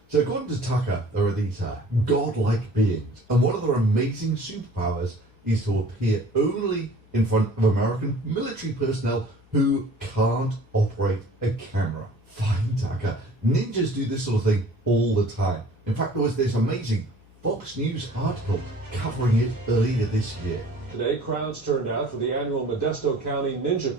So according to Tucker, there are these godlike beings, and one of their amazing superpowers is to appear only in front of American military personnel who can't operate a camera. Fine, Tucker. Ninjas do this sort of thing all the time. In fact, there was this amazing Fox News article covering it earlier this year. Today, crowds turned out for the annual Modesto County Ninja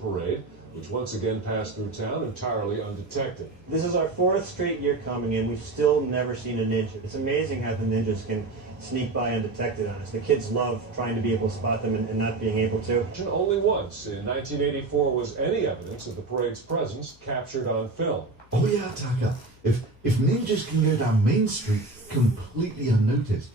Parade, which once again passed through town entirely undetected. This is our 4th straight year coming in. We've still never seen a ninja. It's amazing how the ninjas can sneak by undetected on us. The kids love trying to be able to spot them and not being able to. Only once, in 1984, was any evidence of the parade's presence captured on film. Oh yeah, Tucker. If ninjas can go down Main Street completely unnoticed.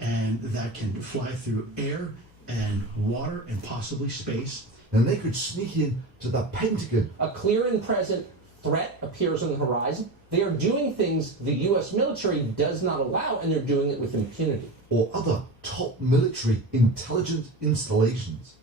And that can fly through air and water and possibly space. Then they could sneak in to the Pentagon. A clear and present threat appears on the horizon. They are doing things the U.S. military does not allow, and they're doing it with impunity. Or other top military intelligence installations.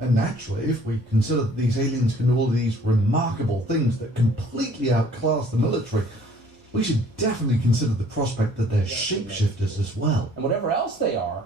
And naturally, if we consider that these aliens can do all these remarkable things that completely outclass the military, we should definitely consider the prospect that they're shapeshifters as well. And whatever else they are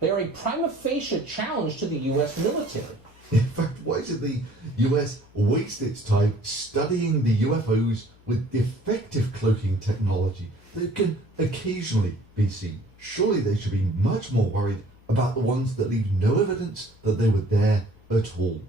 a prima facie challenge to the U.S. military. In fact, why should the US waste its time studying the UFOs with defective cloaking technology that can occasionally be seen? Surely they should be much more worried about the ones that leave no evidence that they were there at all.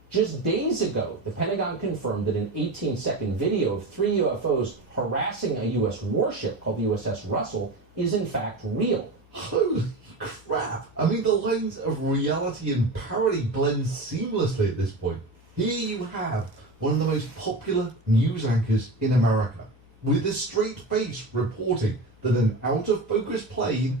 Just days ago, the Pentagon confirmed that an 18-second video of 3 UFOs harassing a U.S. warship called the USS Russell is in fact real. Holy crap! I mean, the lines of reality and parody blend seamlessly at this point. Here you have one of the most popular news anchors in America, with a straight face reporting that an out-of-focus plane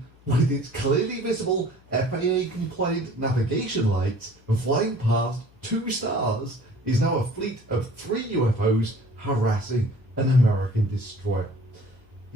with its clearly visible FAA-compliant navigation lights flying past 2 stars is now a fleet of 3 UFOs harassing an American destroyer.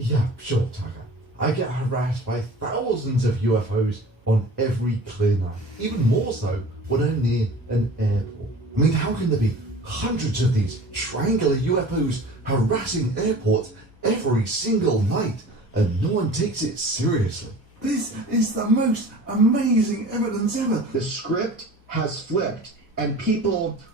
Yeah, sure, Tucker. I get harassed by thousands of UFOs on every clear night. Even more so when I'm near an airport. I mean, how can there be hundreds of these triangular UFOs harassing airports every single night and no one takes it seriously? This is the most amazing evidence ever. The script has flipped, and people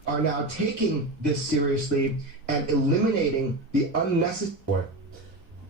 are now taking this seriously and eliminating the unnecessary.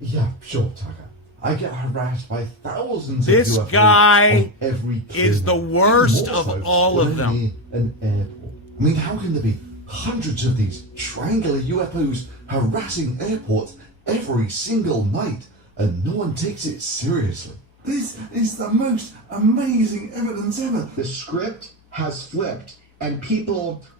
Yeah, sure, Tucker. I get harassed by thousands This of UFOs guy on every clear is the night. worst Even more of so all when of I'm them. near an airport. I mean, how can there be hundreds of these triangular UFOs harassing airports every single night and no one takes it seriously? This is the most amazing evidence ever. The script has flipped, and people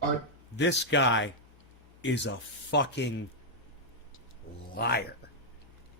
are. This guy is a fucking liar.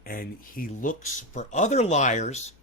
And he looks for other liars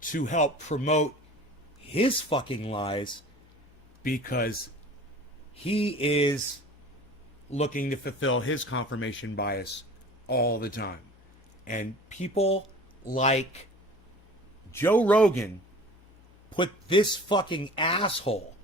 to help promote his fucking lies because he is looking to fulfill his confirmation bias all the time. And people like Joe Rogan put this fucking asshole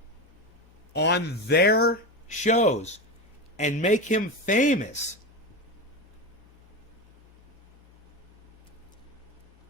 on their shows and make him famous.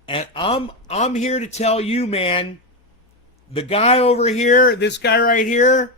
And I'm here to tell you, man, the guy over here, this guy right here,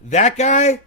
that guy,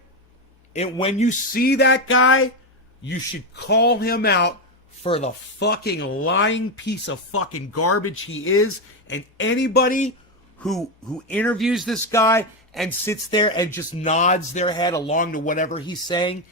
when you see that guy, you should call him out for the fucking lying piece of fucking garbage he is. And anybody who interviews this guy and sits there and just nods their head along to whatever he's saying,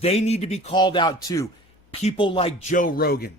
they need to be called out too. People like Joe Rogan.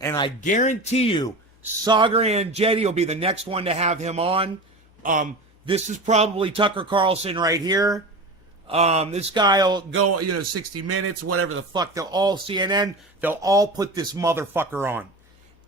And I guarantee you, Sagar Andretti will be the next one to have him on. This is probably Tucker Carlson right here. This guy will go, 60 Minutes, whatever the fuck. They'll all, CNN, they'll all put this motherfucker on.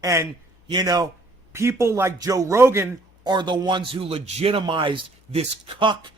And, people like Joe Rogan are the ones who legitimized this cuck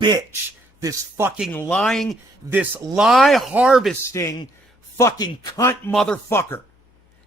bitch. This fucking lying, this lie harvesting fucking cunt motherfucker.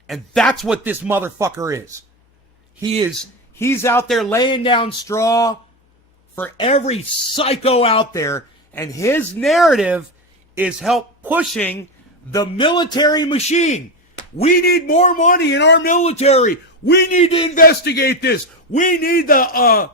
And that's what this motherfucker is. He's out there laying down straw for every psycho out there, and his narrative is help pushing the military machine. We need more money in our military. We need to investigate this. We need the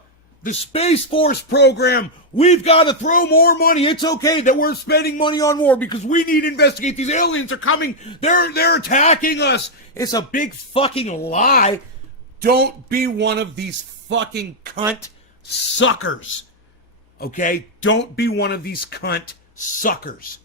Space Force program. We've got to throw more money. It's okay that we're spending money on war because we need to investigate. These aliens are coming. They're attacking us. It's a big fucking lie. Don't be one of these fucking cunt suckers. Okay? Don't be one of these cunt suckers.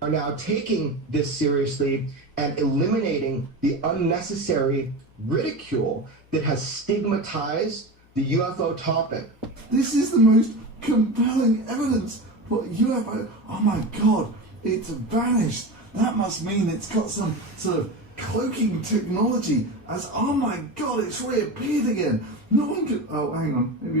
Are now taking this seriously and eliminating the unnecessary ridicule that has stigmatized the UFO topic. This is the most compelling evidence for UFO. Oh my god, it's vanished. That must mean it's got some sort of cloaking technology as, oh my god, it's reappeared again. No one could. Oh, hang on. Maybe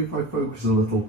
if I focus a little.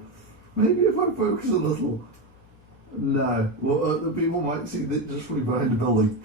No. Well, the people might see that just from behind the building.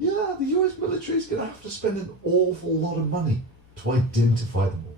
Yeah, the US military is going to have to spend an awful lot of money to identify them all.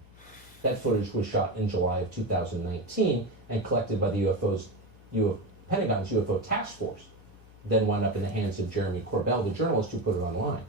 That footage was shot in July of 2019 and collected by the Pentagon's UFO Task Force, then wound up in the hands of Jeremy Corbell, the journalist who put it online.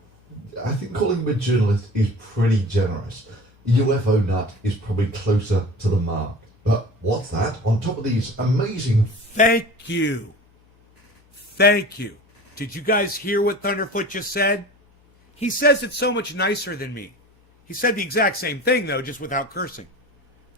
I think calling him a journalist is pretty generous. UFO nut is probably closer to the mark. But what's that? On top of these amazing... Thank you. Did you guys hear what Thunderfoot just said? He says it so much nicer than me. He said the exact same thing, though, just without cursing.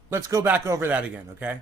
Let's go back over that again, okay?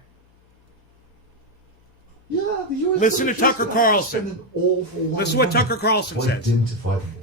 Yeah, the US Listen to Tucker Carlson. Listen to what Tucker Carlson says. Identify them all.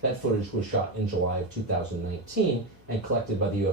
That footage was shot in July of 2019 and collected by the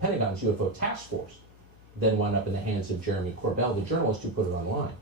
Pentagon's UFO Task Force, then wound up in the hands of Jeremy Corbell, the journalist who put it online.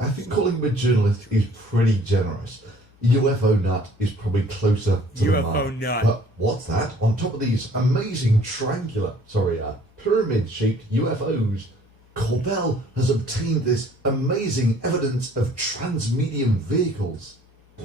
I think calling him a journalist is pretty generous. UFO nut is probably closer to the mark. UFO nut. But what's that? On top of these amazing pyramid-shaped UFOs, Corbell has obtained this amazing evidence of transmedium vehicles.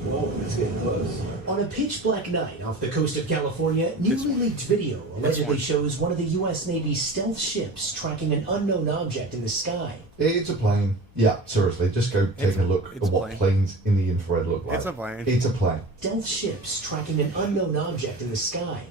Whoa, it's getting close. On a pitch black night off the coast of California, newly leaked video allegedly shows one of the U.S. Navy's stealth ships tracking an unknown object in the sky. It's a plane. Yeah, seriously, just go take a look at what planes in the infrared look like. It's a plane. It's a plane. Stealth ships tracking an unknown object in the sky.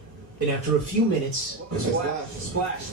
And after a few minutes, Splash.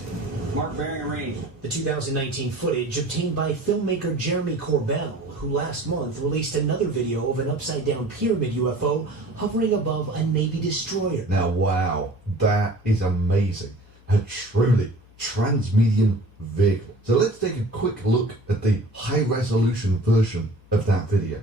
Mark bearing range. the 2019 footage obtained by filmmaker Jeremy Corbell, who last month released another video of an upside-down pyramid UFO hovering above a Navy destroyer. Now, wow, that is amazing. A truly transmedium vehicle. So let's take a quick look at the high-resolution version of that video.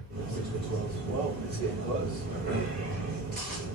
12. It's getting close.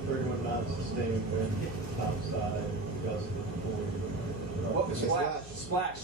31 knots, sustained wind, outside, gust of 40. Splash.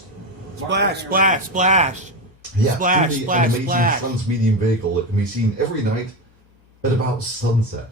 Splash, splash, splash. Yeah, Splash, truly splash, an amazing splash. transmedium vehicle that can be seen every night at about sunset.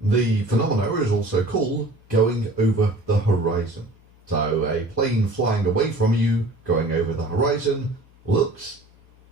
The phenomena is also called going over the horizon. So a plane flying away from you, going over the horizon, looks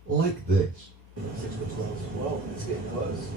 like this. 6 foot 12. It's getting close.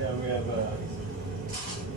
Yeah, we have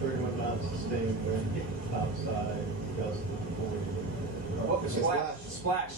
31 knots, sustained wind, outside, gust of 40. Splash.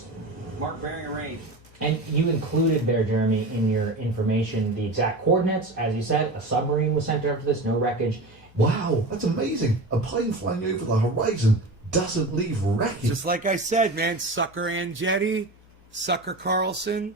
Mark bearing range. And you included there, Jeremy, in your information the exact coordinates. As you said, a submarine was sent after this, no wreckage. Wow, that's amazing. A plane flying over the horizon doesn't leave wreckage. Just like I said, man, Sucker Andretti, Sucker Carlson,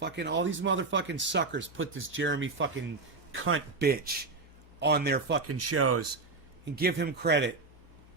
fucking all these motherfucking suckers put this Jeremy fucking cunt bitch on their fucking shows and give him credit.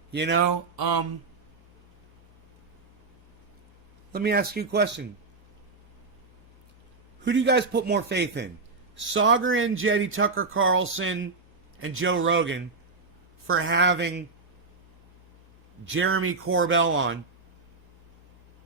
You know, let me ask you a question. Who do you guys put more faith in? Sagar Andretti, Tucker Carlson, and Joe Rogan for having Jeremy Corbell on,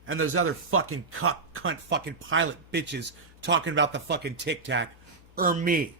and those other fucking cunt fucking pilot bitches talking about the fucking Tic Tac, or me?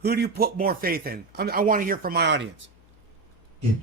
Who do you put more faith in? I want to hear from my audience. And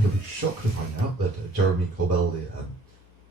you'll be shocked to find out that Jeremy Corbell, the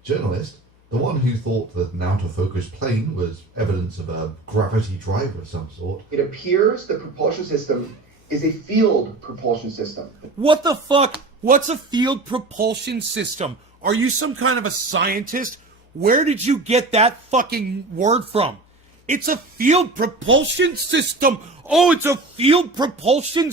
journalist, the one who thought that an out-of-focus plane was evidence of a gravity drive of some sort. It appears the propulsion system is a field propulsion system. What the fuck? What's a field propulsion system? Are you some kind of a scientist? Where did you get that fucking word from? It's a field propulsion system. Oh, it's a field propulsion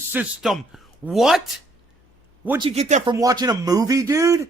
system. What? Where'd you get that from, watching a movie, dude?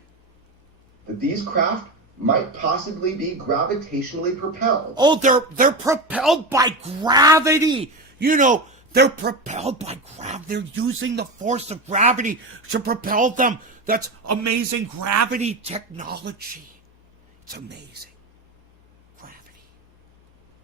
That these craft might possibly be gravitationally propelled. Oh, they're propelled by gravity. You know, they're propelled by gravity. They're using the force of gravity to propel them. That's amazing gravity technology. It's amazing.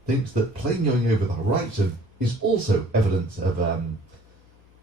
Thinks that plane going over the horizon is also evidence of an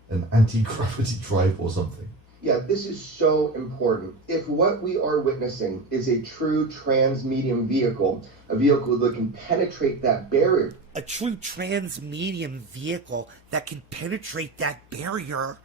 anti-gravity drive or something. Yeah, this is so important. If what we are witnessing is a true transmedium vehicle, a vehicle that can penetrate that barrier. A true transmedium vehicle that can penetrate that barrier.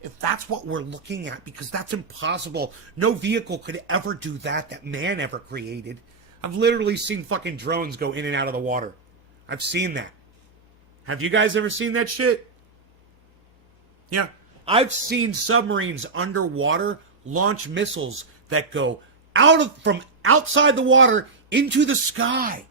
If that's what we're looking at, because that's impossible. No vehicle could ever do that man ever created. I've literally seen fucking drones go in and out of the water. I've seen that. Have you guys ever seen that shit? Yeah. I've seen submarines underwater launch missiles that go from outside the water into the sky.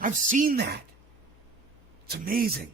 I've seen that. It's amazing.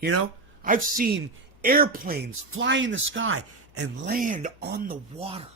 You know, I've seen airplanes fly in the sky and land on the water.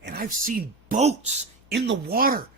And I've seen boats in the water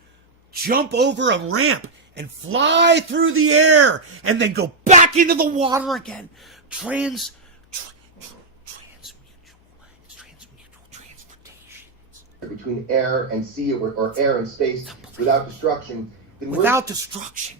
jump over a ramp and fly through the air and then go back into the water again. Transmutual transportation. Between air and sea or air and space without destruction. Without destruction.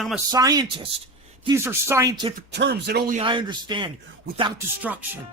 I'm a scientist. These are scientific terms that only I understand. Without destruction.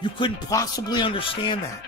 You couldn't possibly understand that.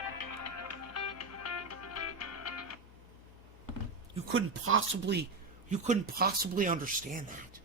You couldn't possibly understand that.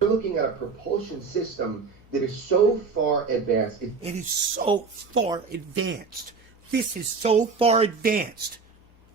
We're looking at a propulsion system that is so far advanced. It is so far advanced This is so far advanced.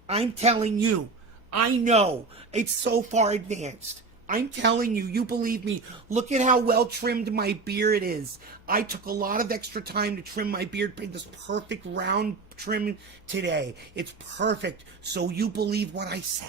I'm telling you. I know. It's so far advanced. I'm telling you, you believe me. Look at how well trimmed my beard is. I took a lot of extra time to trim my beard, bring this perfect round trim today. It's perfect. So you believe what I say.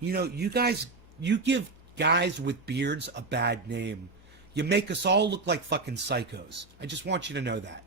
You know, you guys, you give guys with beards a bad name. You make us all look like fucking psychos. I just want you to know that.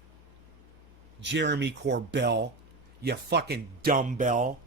Jeremy Corbell, you fucking dumbbell.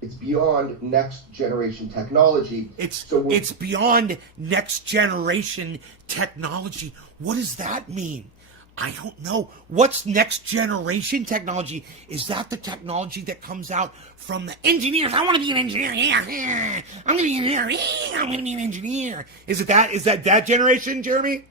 It's beyond next generation technology. It's beyond next generation technology. What does that mean? I don't know. What's next generation technology? Is that the technology that comes out from the engineers? I want to be an engineer. Yeah. I'm going to be an engineer. Yeah, I'm going to be an engineer. Is it that? Is that generation, Jeremy?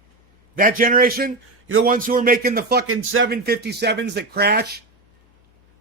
That generation? You're the ones who are making the fucking 757s that crash?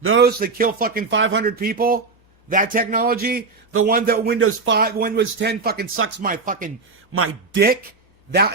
Those that kill fucking 500 people? That technology? The one that Windows 10 fucking sucks my dick?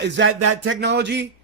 Is that technology?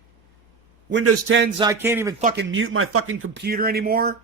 Windows 10's I can't even fucking mute my fucking computer anymore.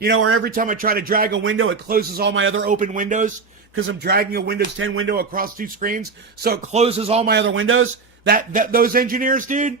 You know, or every time I try to drag a window, it closes all my other open windows because I'm dragging a Windows 10 window across two screens, so it closes all my other windows. Those engineers, dude?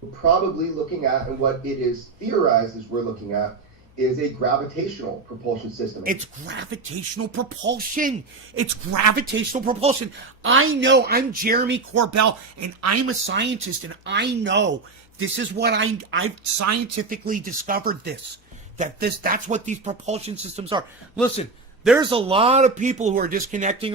We're probably looking at, and what it is theorized is we're looking at, is a gravitational propulsion system. It's gravitational propulsion. It's gravitational propulsion. I know. I'm Jeremy Corbell, and I'm a scientist, and I know this is what I've scientifically discovered this. That's what these propulsion systems are. Listen, there's a lot of people who are disconnecting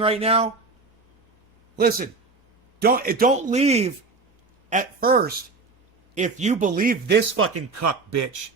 right now. Listen, don't leave at first if you believe this fucking cuck bitch.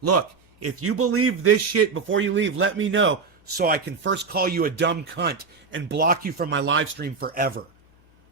Look, if you believe this shit before you leave, let me know so I can first call you a dumb cunt and block you from my live stream forever.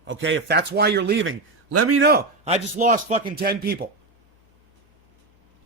Okay, if that's why you're leaving, let me know. I just lost fucking 10 people.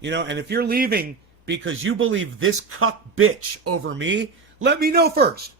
You know, and if you're leaving because you believe this cuck bitch over me, let me know first.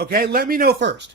Okay, let me know first.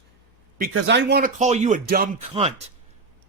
Because I want to call you a dumb cunt.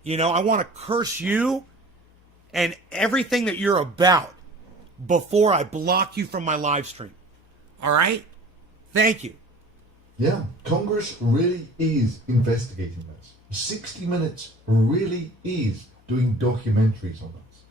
You know, I want to curse you and everything that you're about before I block you from my live stream. All right? Thank you. Yeah, Congress really is investigating this. 60 Minutes really is doing documentaries on this.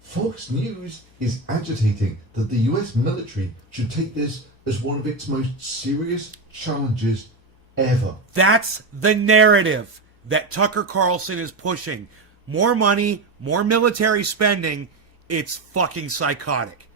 Fox News is agitating that the US military should take this as one of its most serious challenges ever. That's the narrative that Tucker Carlson is pushing. More money, more military spending. It's fucking psychotic.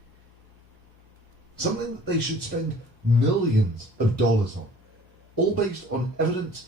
Something that they should spend millions of dollars on. All based on evidence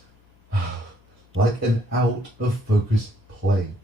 like an out-of-focus plane.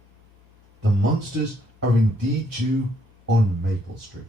The monsters are indeed due on Maple Street.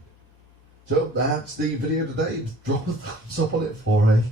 So that's the video today. Drop a thumbs up on it for me.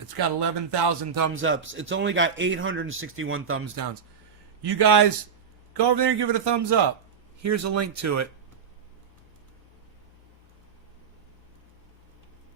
It's got 11,000 thumbs ups. It's only got 861 thumbs downs. You guys, go over there and give it a thumbs up. Here's a link to it.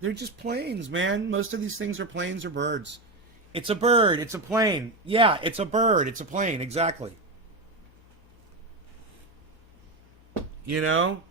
They're just planes, man. Most of these things are planes or birds. It's a bird. It's a plane. Yeah, it's a bird. It's a plane. Exactly. You know?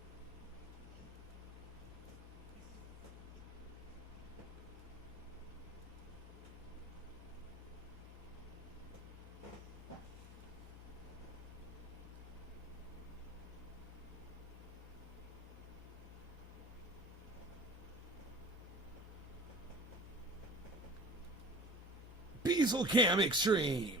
Diesel Cam Extreme.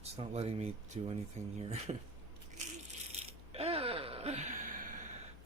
It's not letting me do anything here.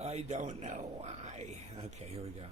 I don't know why. Okay, here we go.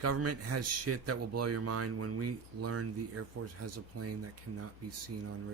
Government has shit that will blow your mind. When we learned the Air Force has a plane that cannot be seen on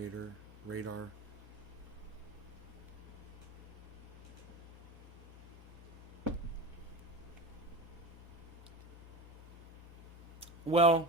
radar. Well,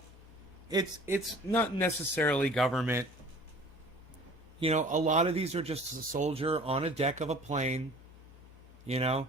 it's not necessarily government. You know, a lot of these are just a soldier on a deck of a plane, you know,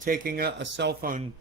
taking a cell phone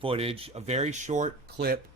footage, a very short clip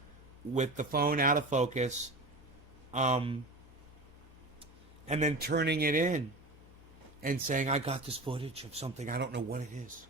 with the phone out of focus, and then turning it in and saying, I got this footage of something, I don't know what it is.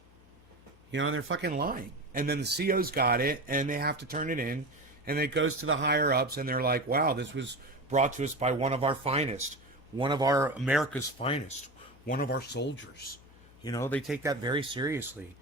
You know, and they're fucking lying. And then the CO's got it, and they have to turn it in, and it goes to the higher-ups, and they're like, wow, this was brought to us by one of our finest, one of our America's finest, one of our soldiers. You know, they take that very seriously.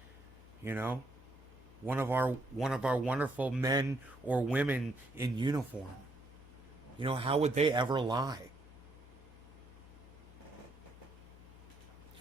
You know, one of our wonderful men or women in uniform. You know, how would they ever lie?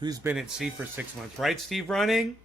Who's been at sea for 6 months? Right, Steve Running?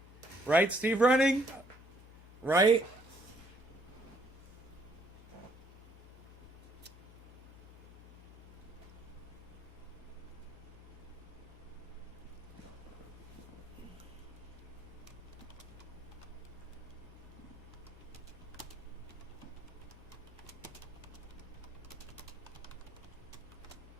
Right, Steve Running? Right?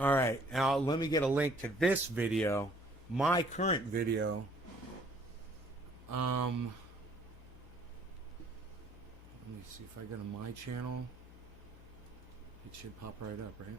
All right, now let me get a link to this video, my current video. Let me see if I go to my channel. It should pop right up, right?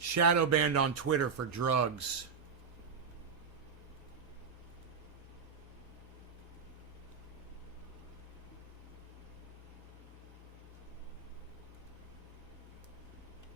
Shadow banned on Twitter for drugs.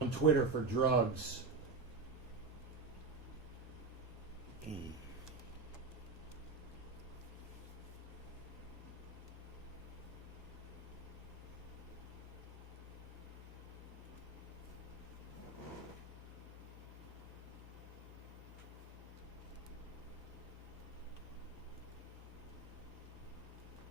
On Twitter for drugs.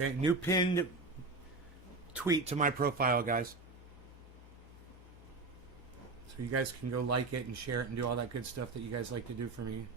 Okay, new pinned tweet to my profile, guys. So you guys can go like it and share it and do all that good stuff that you guys like to do for me.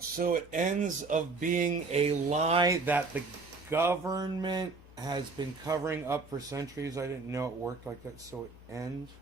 So it ends of being a lie that the government has been covering up for centuries. I didn't know it worked like that. So it ends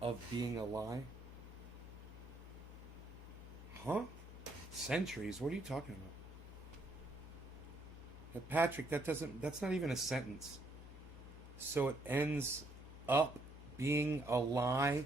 of being a lie. Huh? Centuries? What are you talking about? But Patrick, that's not even a sentence. So it ends up being a lie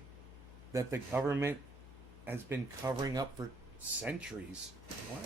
that the government has been covering up for centuries. What?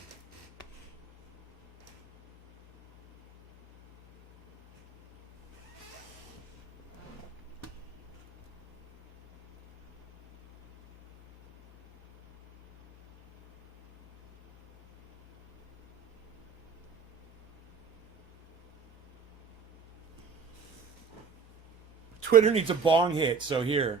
Twitter needs a bong hit, so here.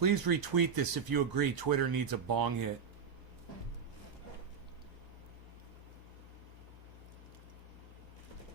Please retweet this if you agree Twitter needs a bong hit.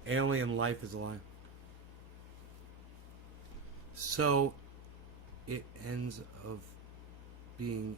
Alien life is alive. So it ends of being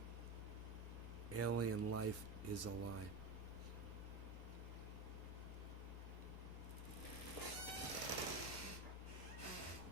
alien life is a lie.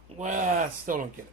Well, I still don't get it.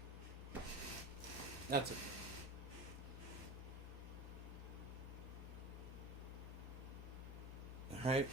That's it. All right.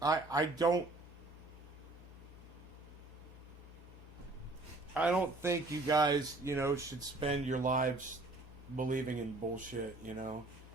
I don't think you guys, should spend your lives believing in bullshit,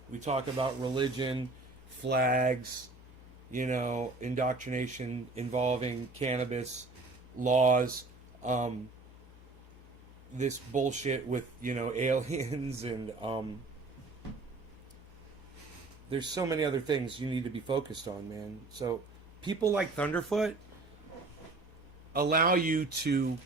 We talk about religion, flags, indoctrination involving cannabis, laws, this bullshit with, aliens and there's so many other things you need to be focused on, man. So people like Thunderfoot allow you to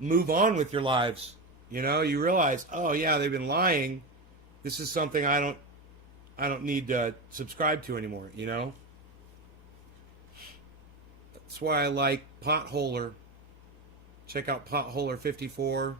move on with your lives. You realize, oh yeah, they've been lying. This is something I don't need to subscribe to anymore, That's why I like Potholer. Check out Potholer 54.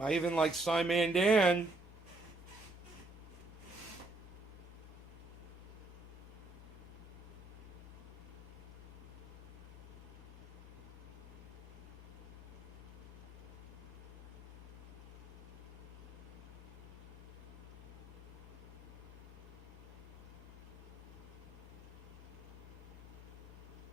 I even like Simon Dan.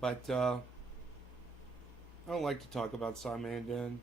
But I don't like to talk about Simon Dan.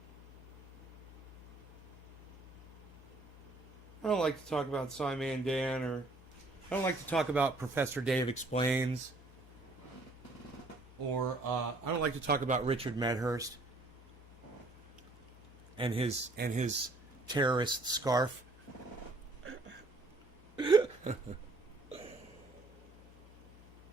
I don't like to talk about Simon Dan, or I don't like to talk about Professor Dave Explains, or I don't like to talk about Richard Medhurst and his terrorist scarf.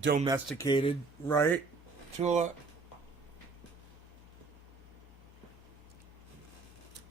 Domesticated, right? Chula.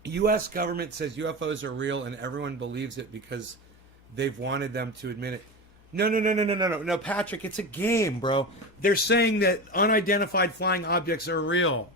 U.S. government says UFOs are real and everyone believes it because they've wanted them to admit it. No, Patrick, it's a game, bro. They're saying that unidentified flying objects are real.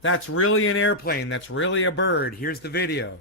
That's really an airplane. That's really a bird. Here's the video.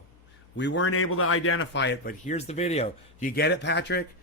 We weren't able to identify it, but here's the video. Do you get it, Patrick?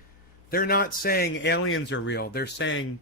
They're not saying aliens are real. They're saying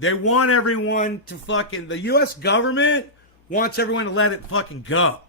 they want everyone to the U.S. government wants everyone to let it fucking go.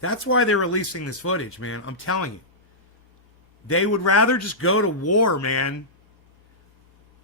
That's why they're releasing this footage, man. I'm telling you. They would rather just go to war, man.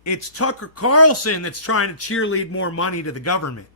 It's Tucker Carlson that's trying to cheerlead more money to the government.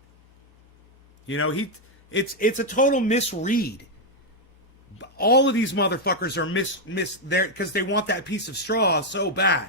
It's a total misread. All of these motherfuckers are there because they want that piece of straw so bad.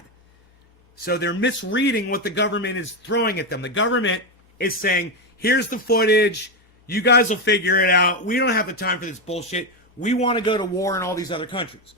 So they're misreading what the government is throwing at them. The government is saying, here's the footage. You guys will figure it out. We don't have the time for this bullshit. We want to go to war in all these other countries.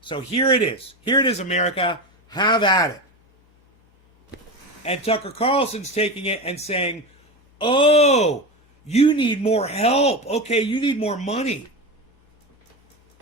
So here it is. Here it is, America. Have at it. And Tucker Carlson's taking it and saying, oh, you need more help. Okay, you need more money.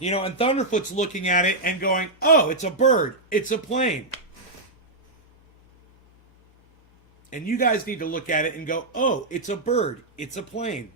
And Thunderfoot's looking at it and going, oh, it's a bird. It's a plane. And you guys need to look at it and go, oh, it's a bird. It's a plane.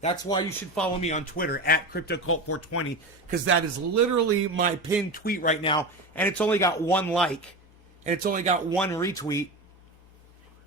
That's why you should follow me on Twitter at CryptoCult420, because that is literally my pinned tweet right now, and it's only got 1 like, and it's only got 1 retweet.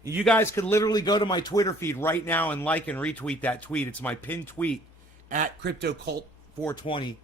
You guys could literally go to my Twitter feed right now and like and retweet that tweet. It's my pinned tweet at CryptoCult420.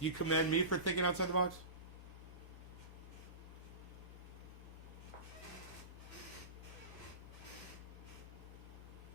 You commend me for thinking outside the box?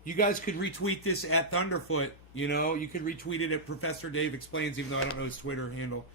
You guys could retweet this at Thunderfoot. You could retweet it at Professor Dave Explains, even though I don't know his Twitter handle.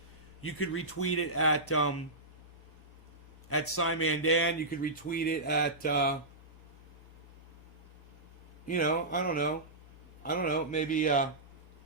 You could retweet it at Simon Dan. You could retweet it at I don't know. I don't know, maybe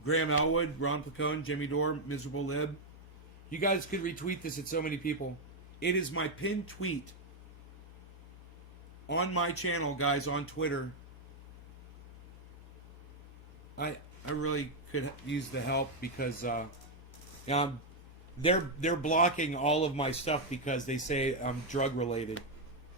Graham Elwood, Ron Placone, Jimmy Dore, Miserable Lib. You guys could retweet this at so many people. It is my pinned tweet on my channel, guys, on Twitter. I really could use the help because they're blocking all of my stuff because they say I'm drug related.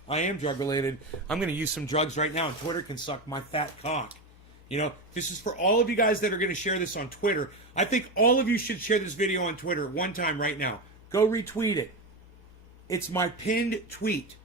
I am drug related. I'm going to use some drugs right now, and Twitter can suck my fat cock. You know, this is for all of you guys that are going to share this on Twitter. I think all of you should share this video on Twitter one time right now. Go retweet it. It's my pinned tweet.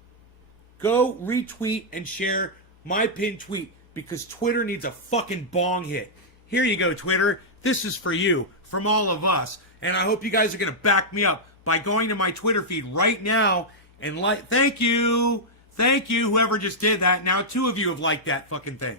Go retweet and share my pinned tweet because Twitter needs a fucking bong hit. Here you go, Twitter. This is for you, from all of us. And I hope you guys are going to back me up by going to my Twitter feed right now and like. Thank you. Thank you, whoever just did that. Now 2 of you have liked that fucking thing.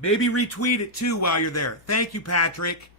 Maybe retweet it too while you're there. Thank you, Patrick.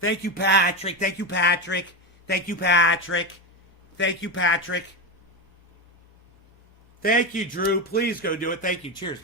Thank you, Patrick. Thank you, Patrick. Thank you, Patrick. Thank you, Patrick. Thank you, Drew. Please go do it. Thank you. Cheers.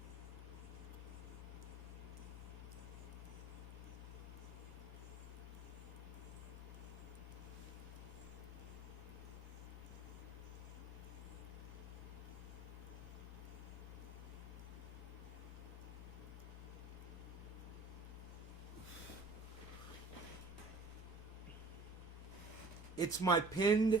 It's my pinned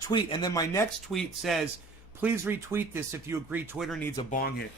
tweet. And then my next tweet says, please retweet this if you agree Twitter needs a bong hit.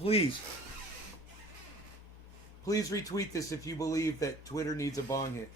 Please. Please retweet this if you believe that Twitter needs a bong hit.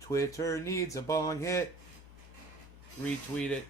Twitter needs a bong hit. Retweet it.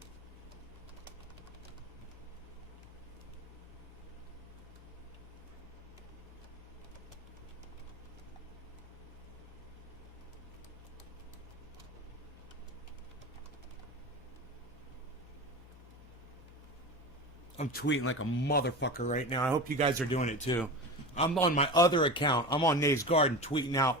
I'm tweeting like a motherfucker right now. I hope you guys are doing it too. I'm on my other account. I'm on Nays Garden tweeting out.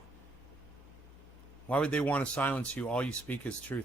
Why would they want to silence you? All you speak is truth.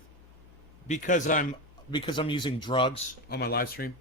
Because I'm using drugs on my live stream.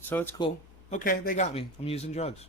So it's cool. Okay, they got me. I'm using drugs.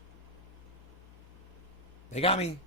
They got me.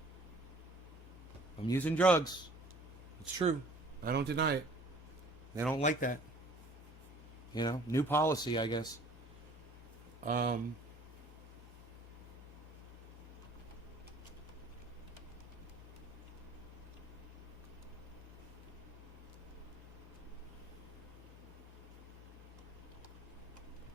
I'm using drugs. It's true. I don't deny it. They don't like that. You know, new policy, I guess.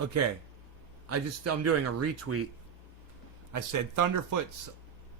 Okay, I'm doing a retweet. I said Thunderfoot,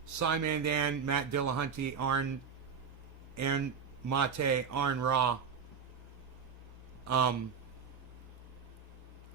Simon Dan, Matt Dillahunty, Arn Mate, Arn Ra.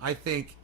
I think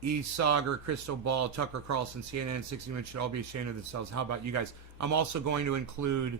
E. Sager, Crystal Ball, Tucker Carlson, CNN, 60 Minutes should all be ashamed of themselves. How about you guys? I'm also going to include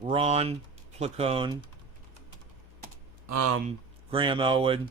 Ron Placone, Graham Elwood,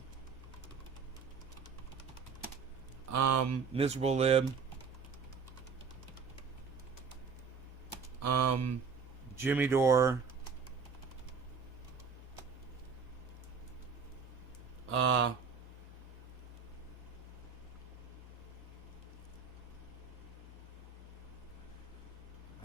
Miserable Lib, Jimmy Dore, I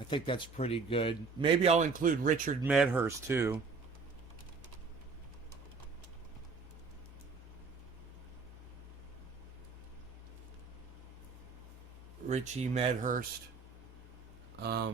think that's pretty good. Maybe I'll include Richard Medhurst too. Richie Medhurst. All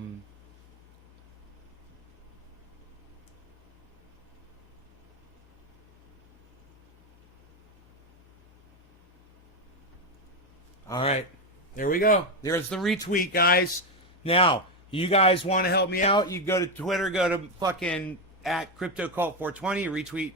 right. There we go. There's the retweet, guys. Now, you guys want to help me out? You go to Twitter, go to fucking at CryptoCult420, retweet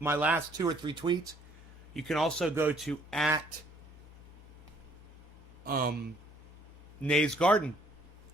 my last 2 or 3 tweets. You can also go to at Nays Garden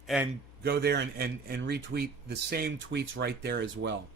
and go there and retweet the same tweets right there as well.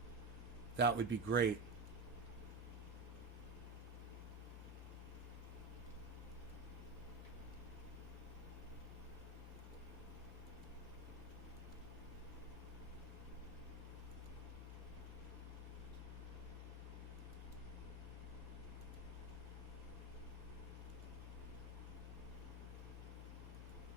That would be great.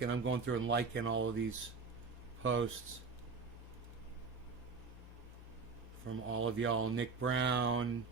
I'm going through and liking all of these posts from all of y'all. Nick Brown,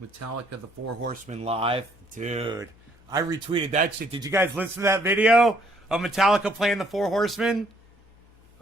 Metallica, the Four Horsemen live. Dude, I retweeted that shit. Did you guys listen to that video of Metallica playing the Four Horsemen?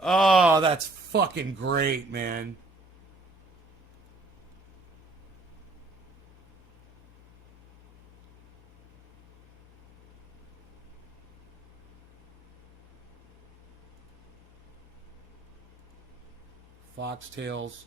Oh, that's fucking great, man. Foxtails.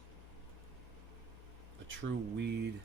A true weed.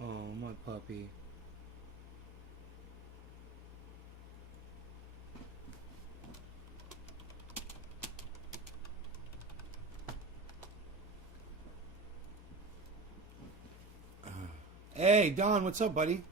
Oh, my puppy. Hey, Don, what's up, buddy?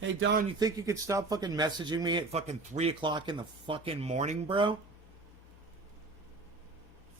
Hey, Don, you think you could stop fucking messaging me at fucking 3 o'clock in the fucking morning, bro?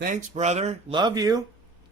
Thanks, brother. Love you.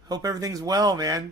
Hope everything's well, man.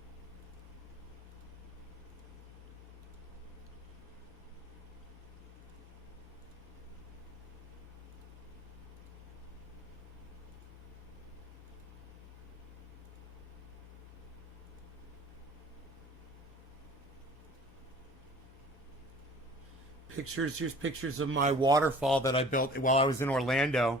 Here's pictures of my waterfall that I built while I was in Orlando.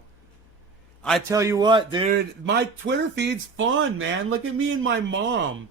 I tell you what, dude, my Twitter feed's fun, man. Look at me and my mom.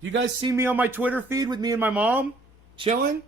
You guys see me on my Twitter feed with me and my mom? Chilling?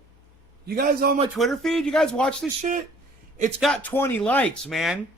You guys on my Twitter feed? You guys watch this shit? It's got 20 likes, man.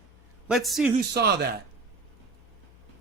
Let's see who saw that.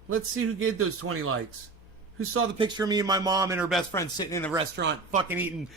Let's see who gave those 20 likes. Who saw the picture of me and my mom and her best friend sitting in the restaurant fucking eating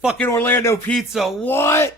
fucking Orlando pizza? What?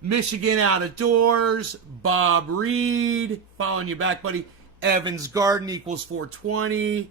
Michigan Out of Doors, Bob Reed, following you back, buddy. Evans Garden equals 420.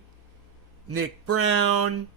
Nick Brown.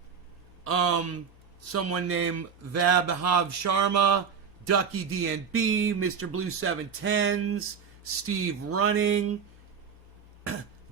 Someone named Vabhav Sharma. Ducky DNB. Mr. Blue 710s. Steve Running.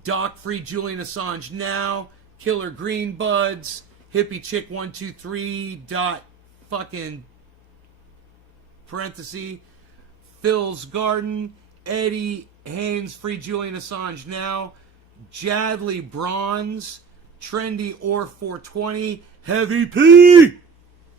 Doc Free Julian Assange Now. Killer Green Buds. Hippie Chick 123 dot fucking parenthesis. Phil's Garden. Eddie Haynes Free Julian Assange Now. Jadley Bronze. Trendy Or 420. Heavy P.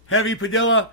Heavy Padilla.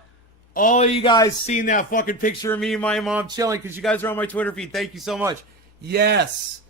All of you guys seen that fucking picture of me and my mom chilling because you guys are on my Twitter feed. Thank you so much. Yes.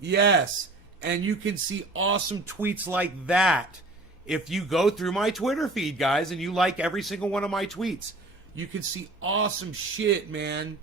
Yes. And you can see awesome tweets like that if you go through my Twitter feed, guys, and you like every single one of my tweets. You can see awesome shit, man.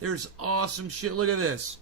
There's awesome shit. Look at this.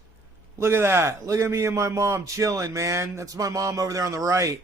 Look at that. Look at me and my mom chilling, man. That's my mom over there on the right.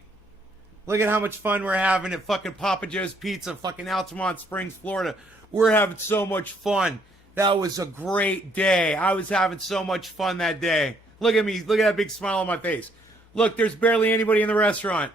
Look at how much fun we're having at fucking Papa Joe's Pizza, fucking Altamont Springs, Florida. We're having so much fun. That was a great day. I was having so much fun that day. Look at me. Look at that big smile on my face. Look, there's barely anybody in the restaurant.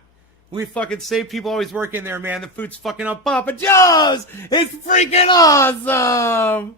We fucking save people always work in there, man. The food's fucking on Papa Joe's. It's freaking awesome.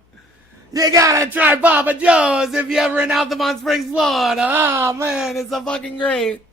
You gotta try Papa Joe's if you're ever in Altamont Springs, Florida. Oh, man, it's a fucking great.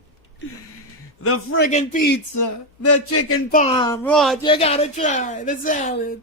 The friggin' pizza. The chicken parm. What? You gotta try. The salad.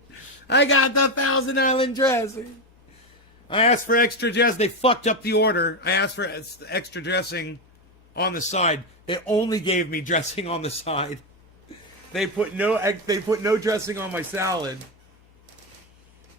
I got the Thousand Island dressing. I asked for extra dressing. They fucked up the order. I asked for extra dressing on the side. They only gave me dressing on the side. They put no dressing on my salad.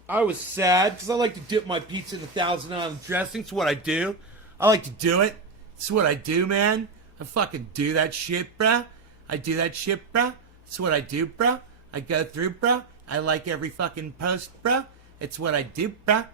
I was sad because I like to dip my pizza in the Thousand Island dressing. It's what I do. I like to do it. It's what I do, man. I fucking do that shit, bruh. I do that shit, bruh. It's what I do, bruh. I go through, bruh. I like every fucking post, bruh. It's what I do, bruh.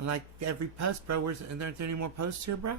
I like every post, bro. Aren't there any more posts here, bruh?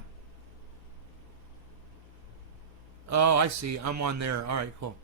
Oh, I see. I'm on there. All right, cool.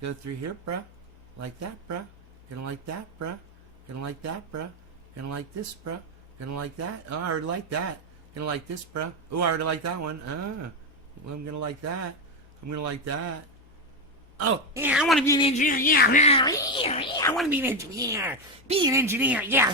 Go through here, bruh. Like that, bruh. Gonna like that, bruh. Gonna like that, bruh. Gonna like this, bruh. Gonna like that. Oh, I already like that. Gonna like this, bruh. Oh, I already like that one. Oh, well, I'm gonna like that. I'm gonna like that. Oh, yeah, I want to be an engineer. Yeah, I want to be an engineer. Be an engineer. Yeah,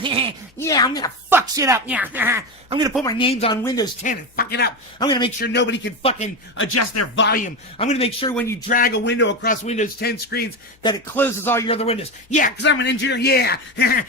yeah, I'm going to fuck shit up. Yeah, I'm going to put my names on Windows 10 and fuck it up. I'm going to make sure nobody can fucking adjust their volume. I'm going to make sure when you drag a window across Windows 10 screens that it closes all your other windows. Yeah, because I'm an engineer. Yeah, yeah,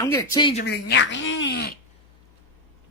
I'm going to change everything. Yeah.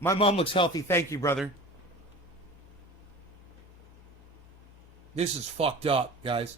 My mom looks healthy. Thank you, brother. This is fucked up, guys.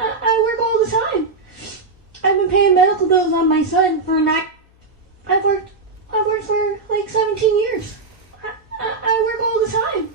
I work all the time. I've been paying medical bills on my son for I've worked for like 17 years. I work all the time.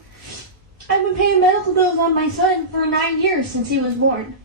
I've been paying medical bills on my son for 9 years since he was born.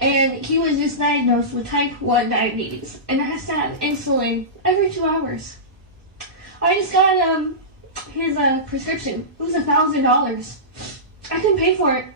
And he was just diagnosed with type 1 diabetes and has to have insulin every 2 hours. I just got his prescription. It was $1,000. I couldn't pay for it.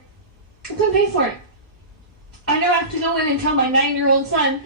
I now have to go in and tell my 9-year-old son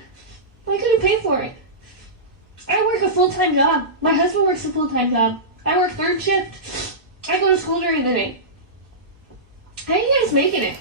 I couldn't pay for it. I work a full-time job. My husband works a full-time job. I work 3rd shift. I go to school during the day. How are you guys making it?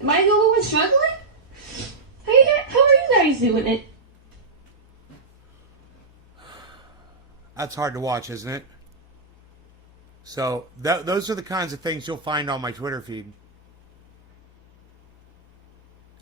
Am I the only one struggling? How are you guys doing it? That's hard to watch, isn't it? So those are the kinds of things you'll find on my Twitter feed.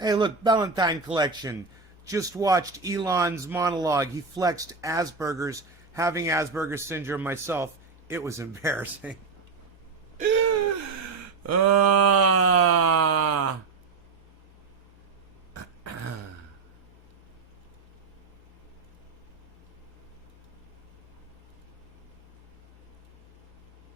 Hey, look, Valentine Collection. Just watched Elon's monologue. He flexed Asperger's. Having Asperger's syndrome myself, it was embarrassing.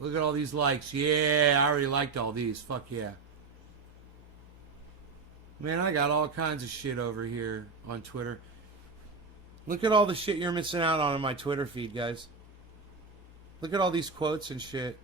Look at all these likes. Yeah, I already liked all these. Fuck yeah. Man, I got all kinds of shit over here on Twitter. Look at all the shit you're missing out on my Twitter feed, guys. Look at all these quotes and shit.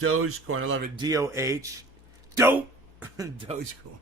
Dogecoin, I love it. D-O-H. Dope. Dogecoin.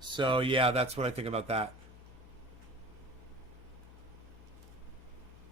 So yeah, that's what I think about that.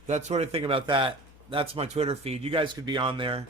That's what I think about that. That's my Twitter feed. You guys could be on there.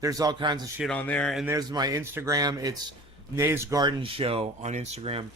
There's all kinds of shit on there. And there's my Instagram. It's Nay's Garden Show on Instagram.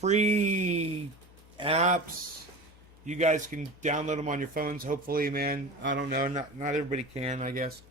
Free apps. You guys can download them on your phones, hopefully, man. I don't know. Not everybody can, I guess.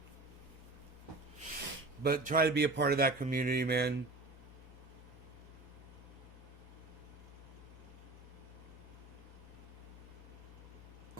But try to be a part of that community, man.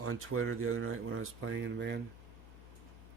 On Twitter the other night when I was playing in a band.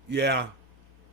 Yeah.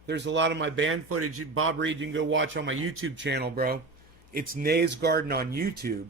There's a lot of my band footage. Bob Reed, you can go watch on my YouTube channel, bro. It's Nay's Garden on YouTube.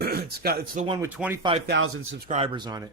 It's the one with 25,000 subscribers on it.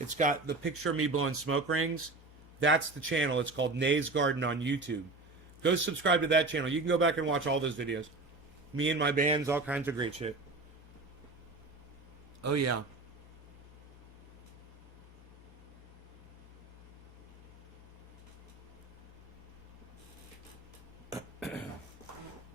It's got the picture of me blowing smoke rings. That's the channel. It's called Nay's Garden on YouTube. Go subscribe to that channel. You can go back and watch all those videos. Me and my bands, all kinds of great shit. Oh, yeah.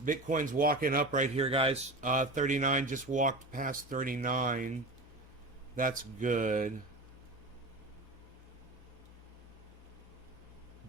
Bitcoin's walking up right here, guys. 39 just walked past 39. That's good.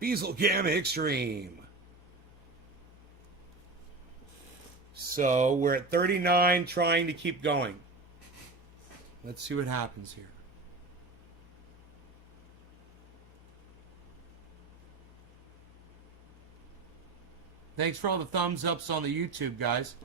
Beazle Gamma Extreme. So we're at 39, trying to keep going. Let's see what happens here. Thanks for all the thumbs ups on the YouTube, guys.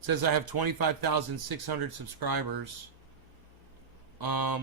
It says I have 25,600 subscribers. I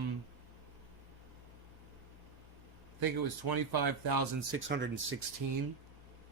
think it was 25,616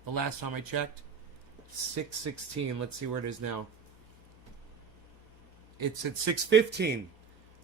the last time I checked. 616. Let's see where it is now. It's at 615.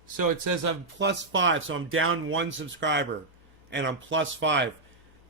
So it says I'm +5. So I'm down 1 subscriber. And I'm +5.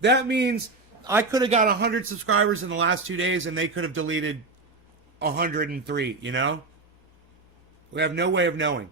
That means I could have got 100 subscribers in the last 2 days and they could have deleted 103, you know? We have no way of knowing.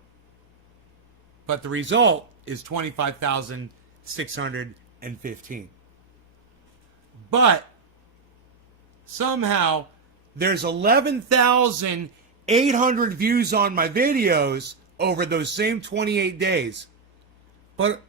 But the result is 25,600 215. But somehow there's 11,800 views on my videos over those same 28 days. But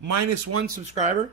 minus 1 subscriber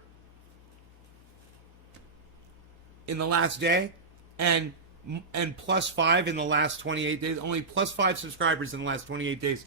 in the last day, and plus 5 in the last 28 days. Only plus 5 subscribers in the last 28 days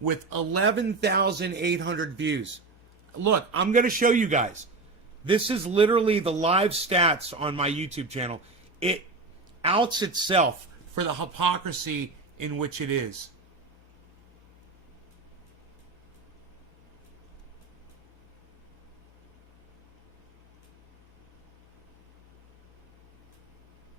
with 11,800 views. Look, I'm going to show you guys. This is literally the live stats on my YouTube channel. It outs itself for the hypocrisy in which it is.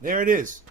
There it is.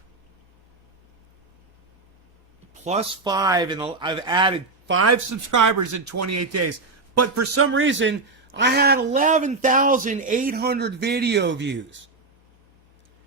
Plus 5, and I've added 5 subscribers in 28 days. But for some reason, I had 11,800 video views.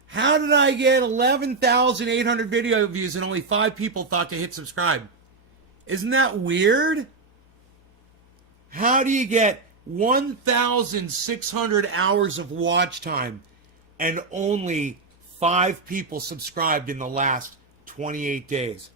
How did I get 11,800 video views and only 5 people thought to hit subscribe? Isn't that weird? How do you get 1,600 hours of watch time and only 5 people subscribed in the last 28 days?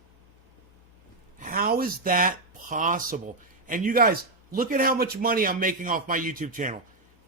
How is that possible? And you guys, look at how much money I'm making off my YouTube channel.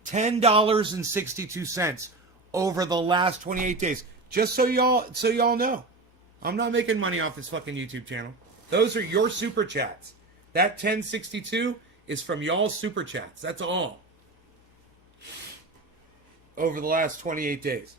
$10.62 over the last 28 days. Just so y'all know. I'm not making money off this fucking YouTube channel. Those are your super chats. That $10.62 is from y'all's super chats. That's all. Over the last 28 days.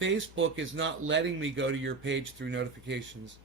Facebook is not letting me go to your page through notifications.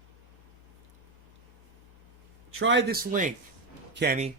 Try this link, Kenny.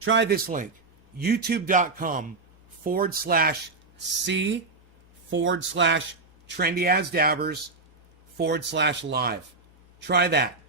Try this link. YouTube.com/C/TrendyAsDabbers/live. Try that.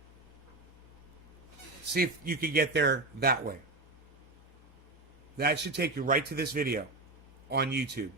See if you can get there that way. That should take you right to this video on YouTube.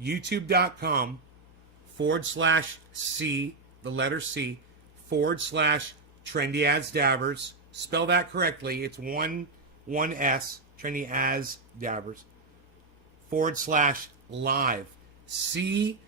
YouTube.com/C, the letter C/TrendyAsDabbers. Spell that correctly. It's one S, TrendyAsDabbers. /live. C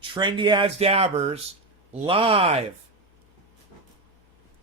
TrendyAsDabbers live.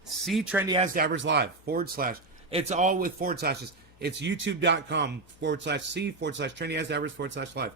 C TrendyAsDabbers live. /. It's all with forward slashes. It's youtube.com/C /TrendyAsDabbers /live.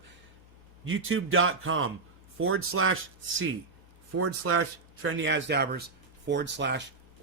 youtube.com/C /TrendyAsDabbers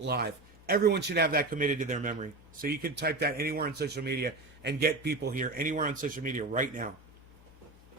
/live. Everyone should have that committed to their memory. So you can type that anywhere on social media and get people here anywhere on social media right now.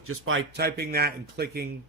Just by typing that and clicking,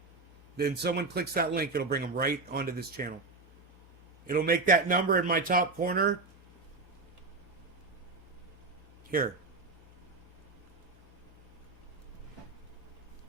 then someone clicks that link, it'll bring them right onto this channel. It'll make that number in my top corner. Here.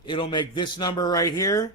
It'll make this number right here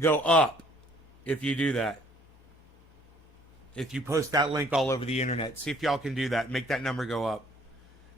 go up if you do that. If you post that link all over the internet. See if y'all can do that. Make that number go up.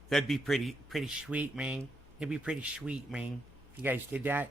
That'd be pretty sweet, man. It'd be pretty sweet, man. If you guys did that,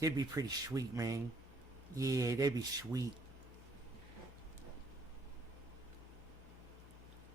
it'd be pretty sweet, man. Yeah, that'd be sweet.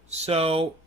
So,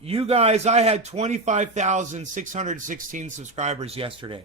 you guys, I had 25,616 subscribers yesterday.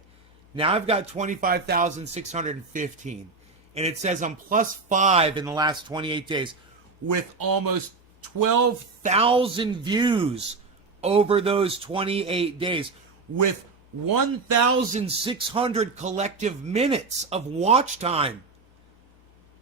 Now I've got 25,615. And it says I'm +5 in the last 28 days with almost 12,000 views over those 28 days with 1,600 collective minutes of watch time.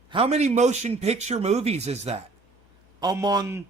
How many motion picture movies is that among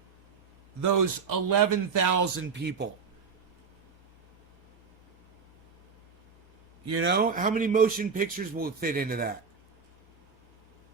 those 11,000 people? You know, how many motion pictures will fit into that?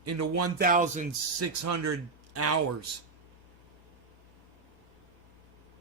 Into 1,600 hours.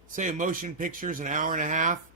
Say a motion picture is an hour and a half,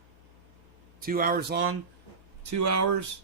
2 hours long, 2 hours.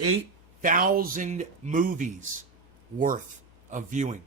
8,000 movies worth of viewing.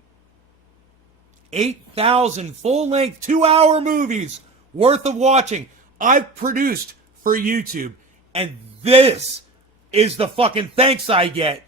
8,000 full-length 2-hour movies worth of watching I've produced for YouTube. And this is the fucking thanks I get.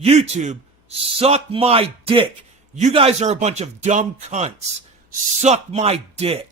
YouTube, suck my dick. You guys are a bunch of dumb cunts. Suck my dick.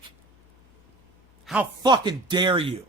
How fucking dare you?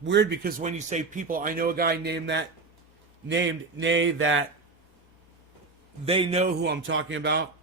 Weird, because when you say people, I know a guy named that they know who I'm talking about.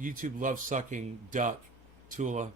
YouTube loves sucking duck, Tula,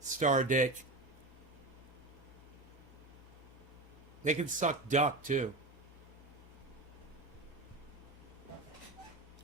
Star Dick. They can suck duck too.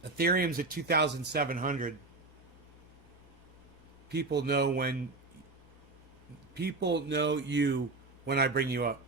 Ethereum's at 2,700. People know you when I bring you up.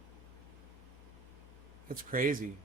That's crazy.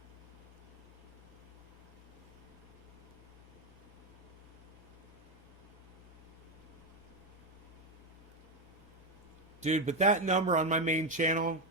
Dude, but that number on my main channel,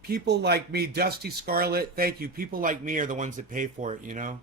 people like me, Dusty Scarlet, thank you. People like me are the ones that pay for it, you know?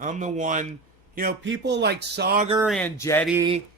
I'm the one, people like Sauger and Jetty,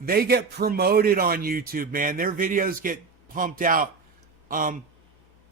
they get promoted on YouTube, man. Their videos get pumped out.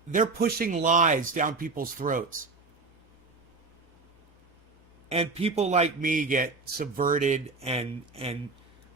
They're pushing lies down people's throats. And people like me get subverted, and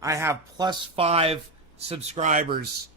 I have +5 subscribers.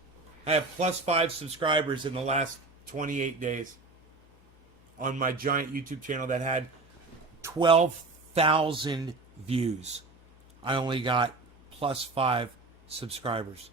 I have +5 subscribers in the last 28 days on my giant YouTube channel that had 12,000 views. I only got +5 subscribers.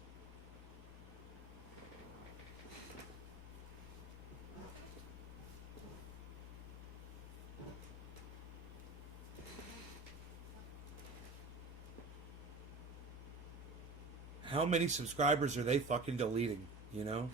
How many subscribers are they fucking deleting, you know?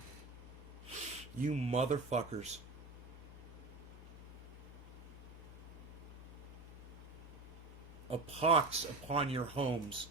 You motherfuckers. A pox upon your homes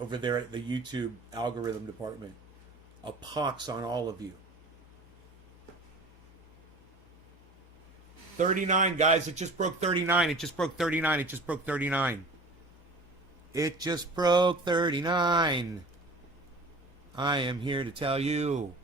over there at the YouTube algorithm department. A pox on all of you. 39, guys. It just broke 39. It just broke 39. It just broke 39. It just broke 39. I am here to tell you.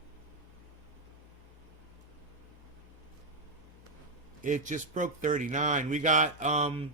It just broke 39. We got a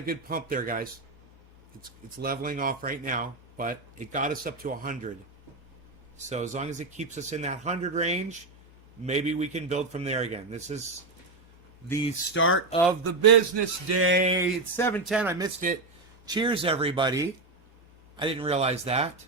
good pump there, guys. It's leveling off right now, but it got us up to 100. So as long as it keeps us in that 100 range, maybe we can build from there again. This is the start of the business day. It's 7:10. I missed it. Cheers, everybody. I didn't realize that.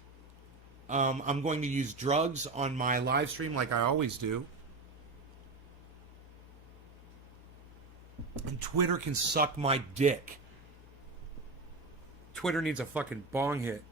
I'm going to use drugs on my live stream like I always do. And Twitter can suck my dick. Twitter needs a fucking bong hit.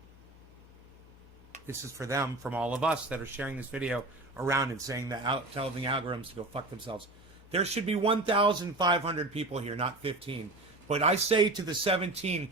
This is for them, from all of us that are sharing this video around and saying that, telling the algorithms to go fuck themselves. There should be 1,500 people here, not 15. But I say to the 17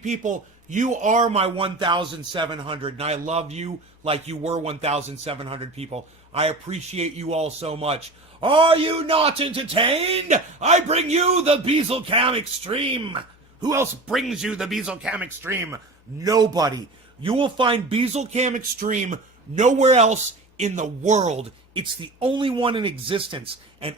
people, you are my 1,700, and I love you like you were 1,700 people. I appreciate you all so much. Are you not entertained? I bring you the Beazlecam Extreme. Who else brings you the Beazlecam Extreme? Nobody. You will find Beazlecam Extreme nowhere else in the world. It's the only one in existence, and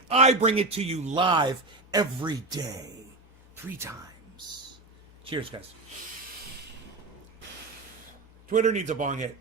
I bring it to you live every day. 3 times. Cheers, guys. Twitter needs a bong hit.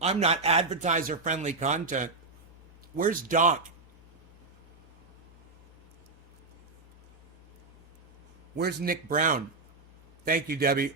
I'm not advertiser-friendly content. Where's Doc? Where's Nick Brown? Thank you, Debbie.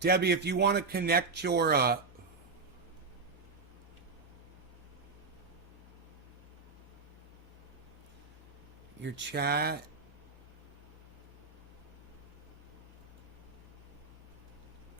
Debbie, if you want to connect your chat,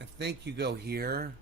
I think you go here.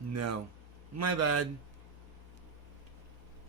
No, my bad.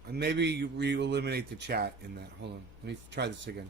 Maybe you eliminate the chat in that. Hold on, let me try this again.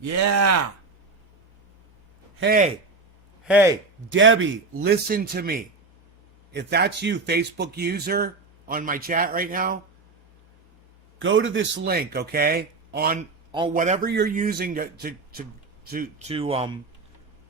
Yeah. Hey, Debbie, listen to me. If that's you, Facebook user, on my chat right now, go to this link, okay? On whatever you're using to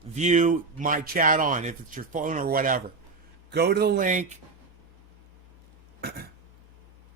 view my chat on, if it's your phone or whatever. Go to the link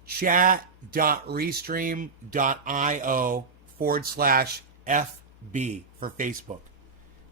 chat.restream.io/FB for Facebook.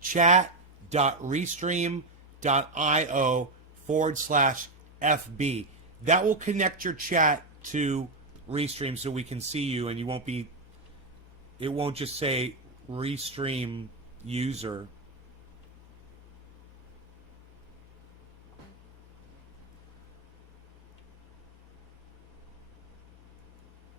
Chat.restream.io/FB. That will connect your chat to Restream so we can see you, and it won't just say Restream user.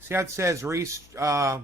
See how it says oh,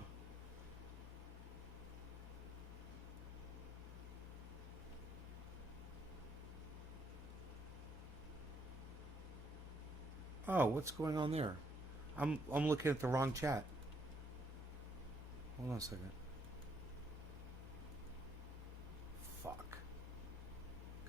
what's going on there? I'm looking at the wrong chat. Hold on a second. Fuck.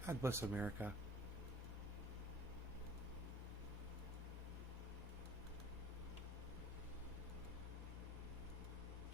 God bless America.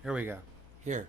Here we go. Here.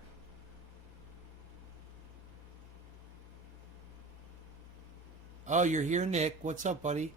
Oh, you're here, Nick. What's up, buddy?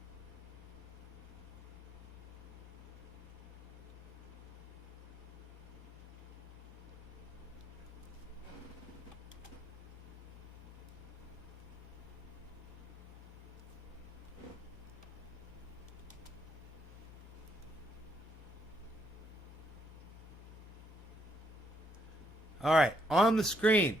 All right, on the screen,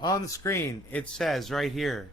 it says right here,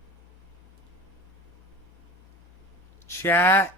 chat,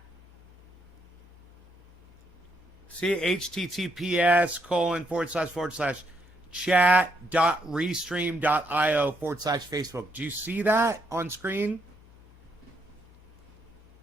see, https://chat.restream.io/Facebook. Do you see that on screen?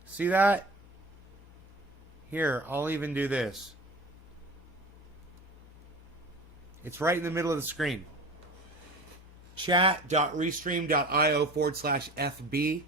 See that? Here, I'll even do this. It's right in the middle of the screen. Chat.restream.io/FB.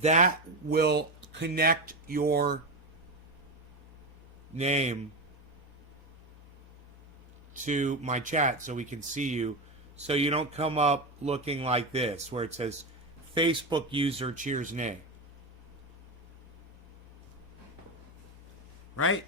That will connect your name to my chat so we can see you. So you don't come up looking like this, where it says Facebook user cheers nay. Right?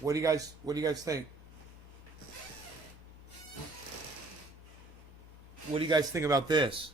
What do you guys think? What do you guys think about this?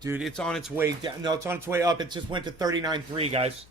Dude, it's on its way down. No, it's on its way up. It just went to 39.3, guys.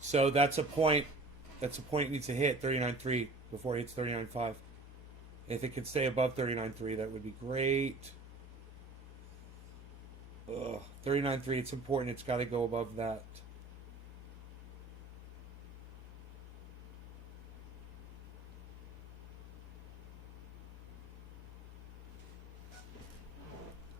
So that's a point. That's a point it needs to hit 39.3 before it hits 39.5. If it could stay above 39.3, that would be great. 39.3, it's important. It's got to go above that.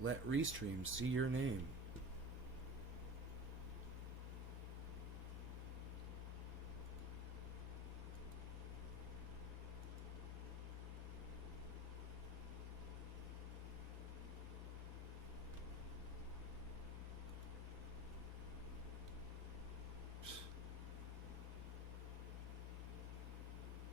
Let Restream see your name.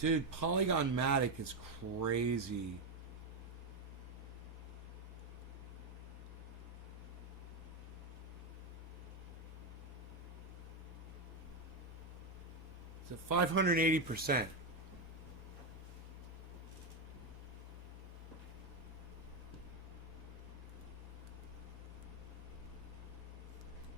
Dude, Polygon Matic is crazy. It's at 580%.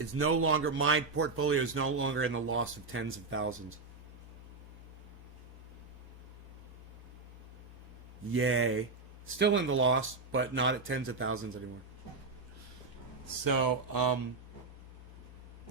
It's no longer, my portfolio is no longer in the loss of tens of thousands. Yay. Still in the loss, but not at tens of thousands anymore. So,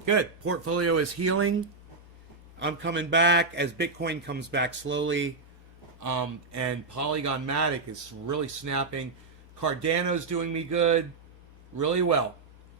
good. Portfolio is healing. I'm coming back as Bitcoin comes back slowly. And Polygon Matic is really snapping. Cardano's doing me good. Really well.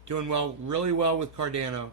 Doing well, really well with Cardano.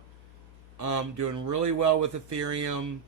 Doing really well with Ethereum.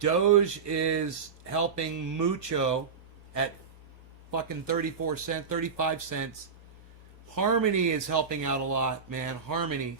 Doge is helping mucho at fucking 35 cents. Harmony is helping out a lot, man. Harmony.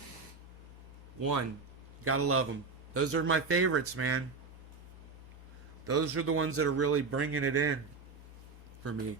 Gotta love them. Those are my favorites, man. Those are the ones that are really bringing it in for me.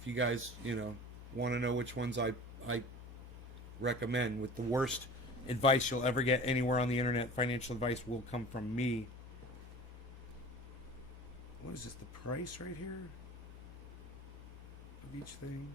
If you guys, want to know which ones I recommend, with the worst advice you'll ever get anywhere on the internet, financial advice will come from me. What is this, the price right here of each thing?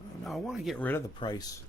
I don't know, I want to get rid of the price.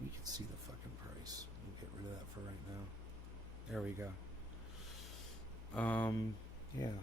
We can see the fucking price. We'll get rid of that for right now. There we go. Yeah.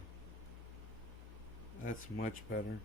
That's much better.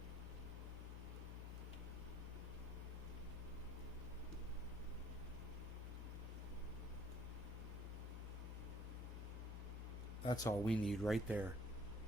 That's all we need right there,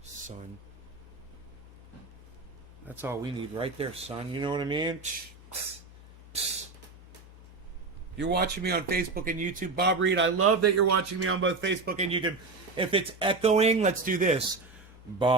son. That's all we need right there, son. You know what I mean? You're watching me on Facebook and YouTube. Bob Reed, I love that you're watching me on both Facebook and YouTube. If it's echoing, let's do this. Bob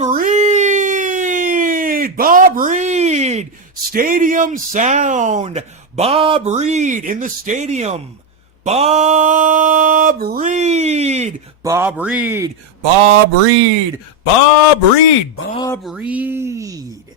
Reed! Bob Reed! Stadium sound! Bob Reed in the stadium! Bob Reed! Bob Reed! Bob Reed! Bob Reed! Bob Reed!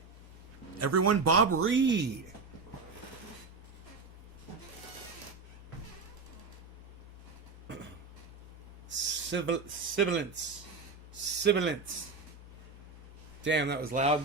Everyone, Bob Reed! Sibilance. Damn, that was loud.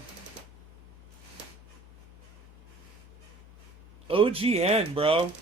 OGN, bro.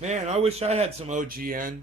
Man, I wish I had some OGN.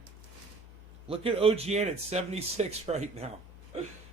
Look at OGN at 76 right now.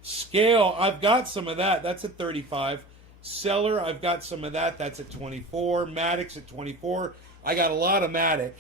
Scale, I've got some of that. That's at 35. Seller, I've got some of that. That's at 24. Matic's at 24. I got a lot of Matic.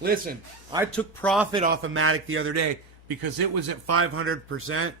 Listen, I took profit off of Matic the other day because it was at 500%.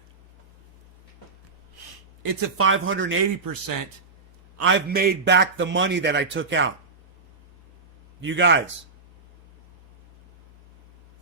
It's at 580%. I've made back the money that I took out. You guys,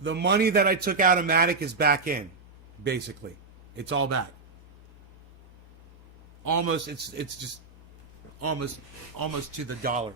the money that I took out of Matic is back in, basically. It's all back. Almost, it's just almost to the dollar.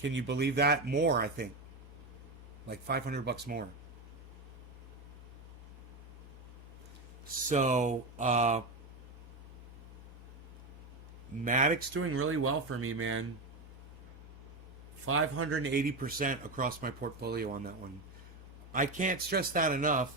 Can you believe that? More, I think. Like $500 more. So, Matic's doing really well for me, man. 580% across my portfolio on that one. I can't stress that enough.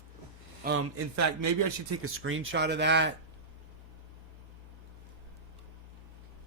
In fact, maybe I should take a screenshot of that.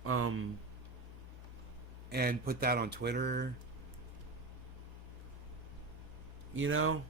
And put that on Twitter. You know?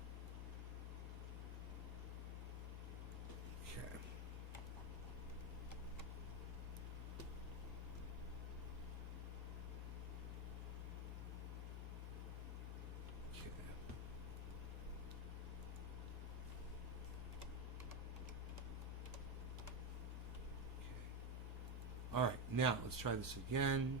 Alright, now let's try this again.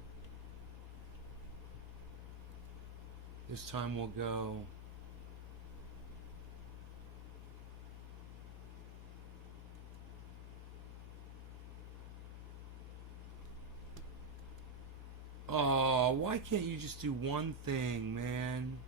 This time we'll go oh, why can't you just do one thing, man?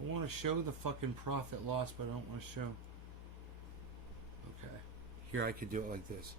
I want to show the fucking profit loss, but I don't want to show. Okay. Here I could do it like this.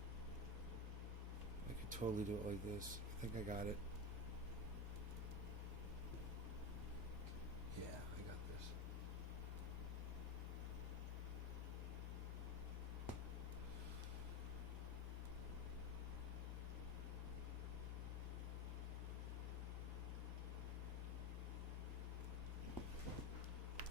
I could totally do it like this. I think I got it. Yeah, I got this.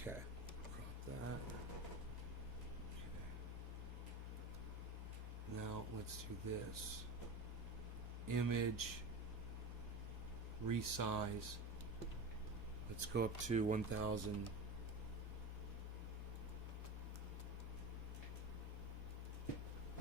Okay. Crop that. Okay. Now let's do this. Image, resize. Let's go up to 1000.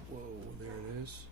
Whoa, there it is.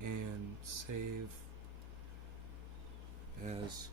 And save as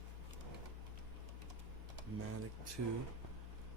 Matic 2.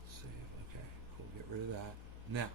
Save, okay, cool, get rid of that. Now,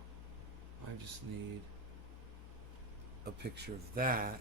I just need a picture of that.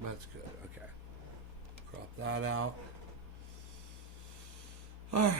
That's good. Okay. Crop that out. Alright.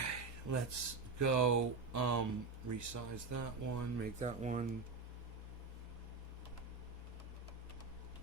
Let's go resize that one. Make that one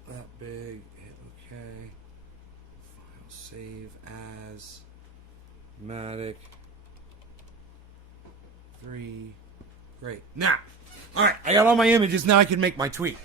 that big. Hit OK. File save as Matic 3. Great. Now, alright, I got all my images. Now I can make my tweet.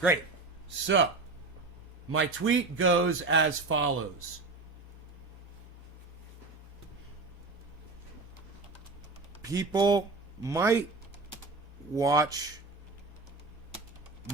Great. So, my tweet goes as follows. People might watch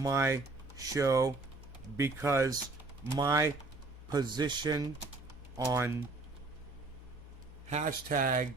my show because my position on hashtag,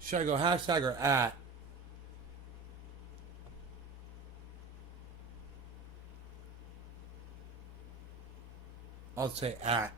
should I go hashtag or at? I'll say at.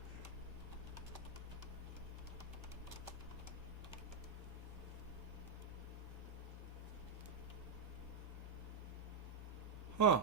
Huh.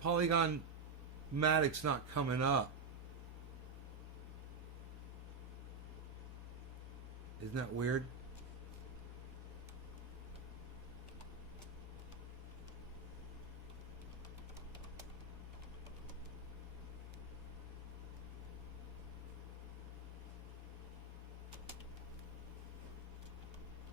Polygon Matic's not coming up. Isn't that weird?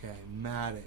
Okay, Matic.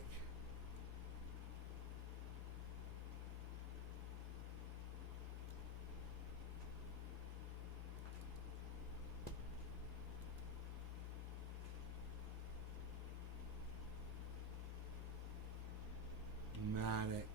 Matic.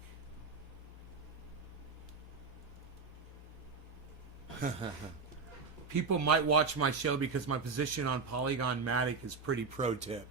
People might watch my show because my position on Polygon Matic is pretty pro tip.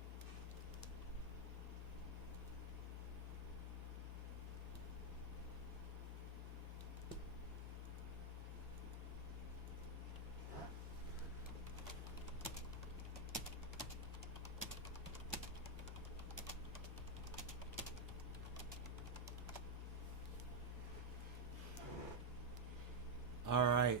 All right.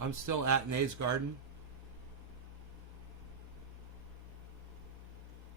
I'm still at Nays Garden.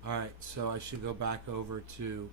All right, so I should go back over to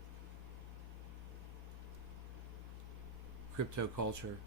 crypto culture.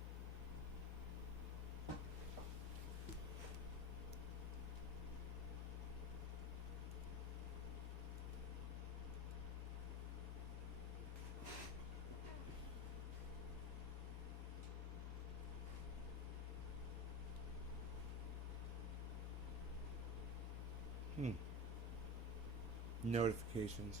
Notifications.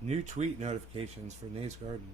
New tweet notifications for Nays Garden.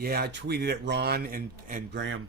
Yeah, I tweeted at Ron and Graham.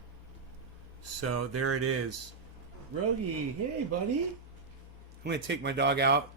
So there it is. Rogie, hey buddy. I'm gonna take my dog out.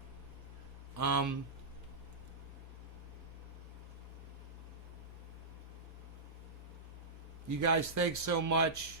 You guys, thanks so much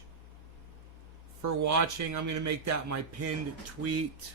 for watching. I'm gonna make that my pinned tweet.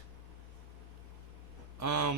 I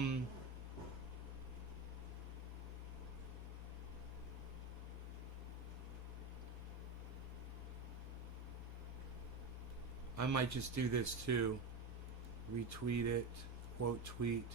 might just do this too. Retweet it, quote tweet,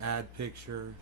add picture.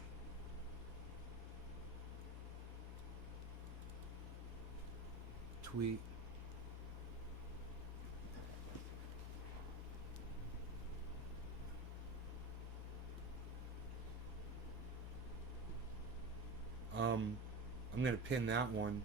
Tweet. I'm going to pin that one.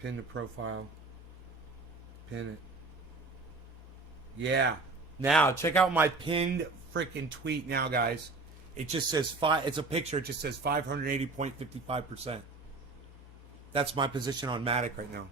Pin the profile. Pin it. Yeah. Now, check out my pinned freaking tweet now, guys. It just says it's a picture. It just says 580.55%. That's my position on Matic right now.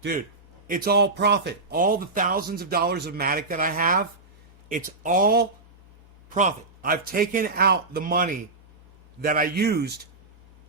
Dude, it's all profit. All the thousands of dollars of Matic that I have, it's all profit. I've taken out the money that I used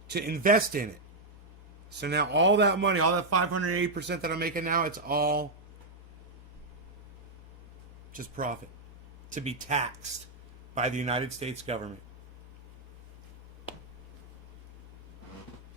to invest in it. So now all that money, all that 580% that I'm making now, it's all just profit to be taxed by the United States government.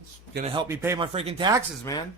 It's going to help me pay my freaking taxes, man.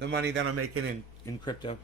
The money that I'm making in crypto.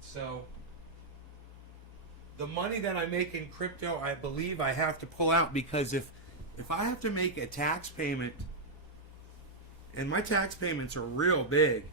So the money that I make in crypto, I believe I have to pull out, because if I have to make a tax payment, and my tax payments are real big,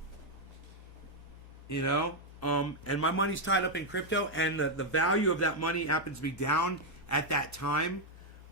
you know, and my money's tied up in crypto, and the value of that money happens to be down at that time,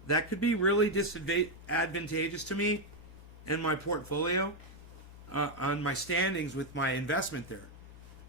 that could be really disadvantageous to me in my portfolio, on my standings with my investment there.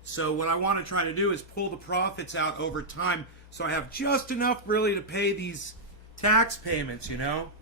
So what I want to try to do is pull the profits out over time, so I have just enough really to pay these tax payments, you know,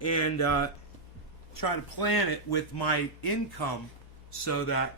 and try to plan it with my income so that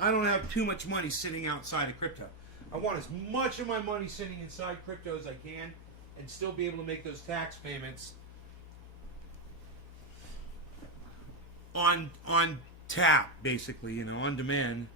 I don't have too much money sitting outside of crypto. I want as much of my money sitting inside crypto as I can and still be able to make those tax payments on tap, basically, you know, on demand.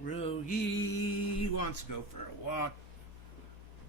Rogie wants to go for a walk.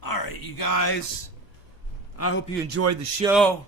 All right, you guys. I hope you enjoyed the show.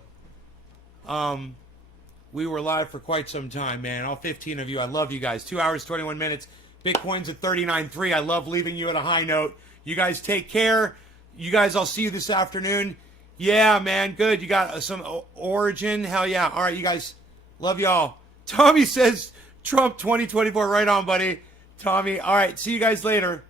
We were live for quite some time, man. All 15 of you. I love you guys. 2 hours, 21 minutes. Bitcoin's at 39.3. I love leaving you at a high note. You guys take care. You guys, I'll see you this afternoon. Yeah, man. Good. You got some Origin. Hell yeah. All right, you guys. Love y'all. Tommy says Trump 2024. Right on, buddy. Tommy. All right. See you guys later.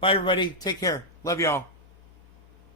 Bye, everybody. Take care. Love y'all.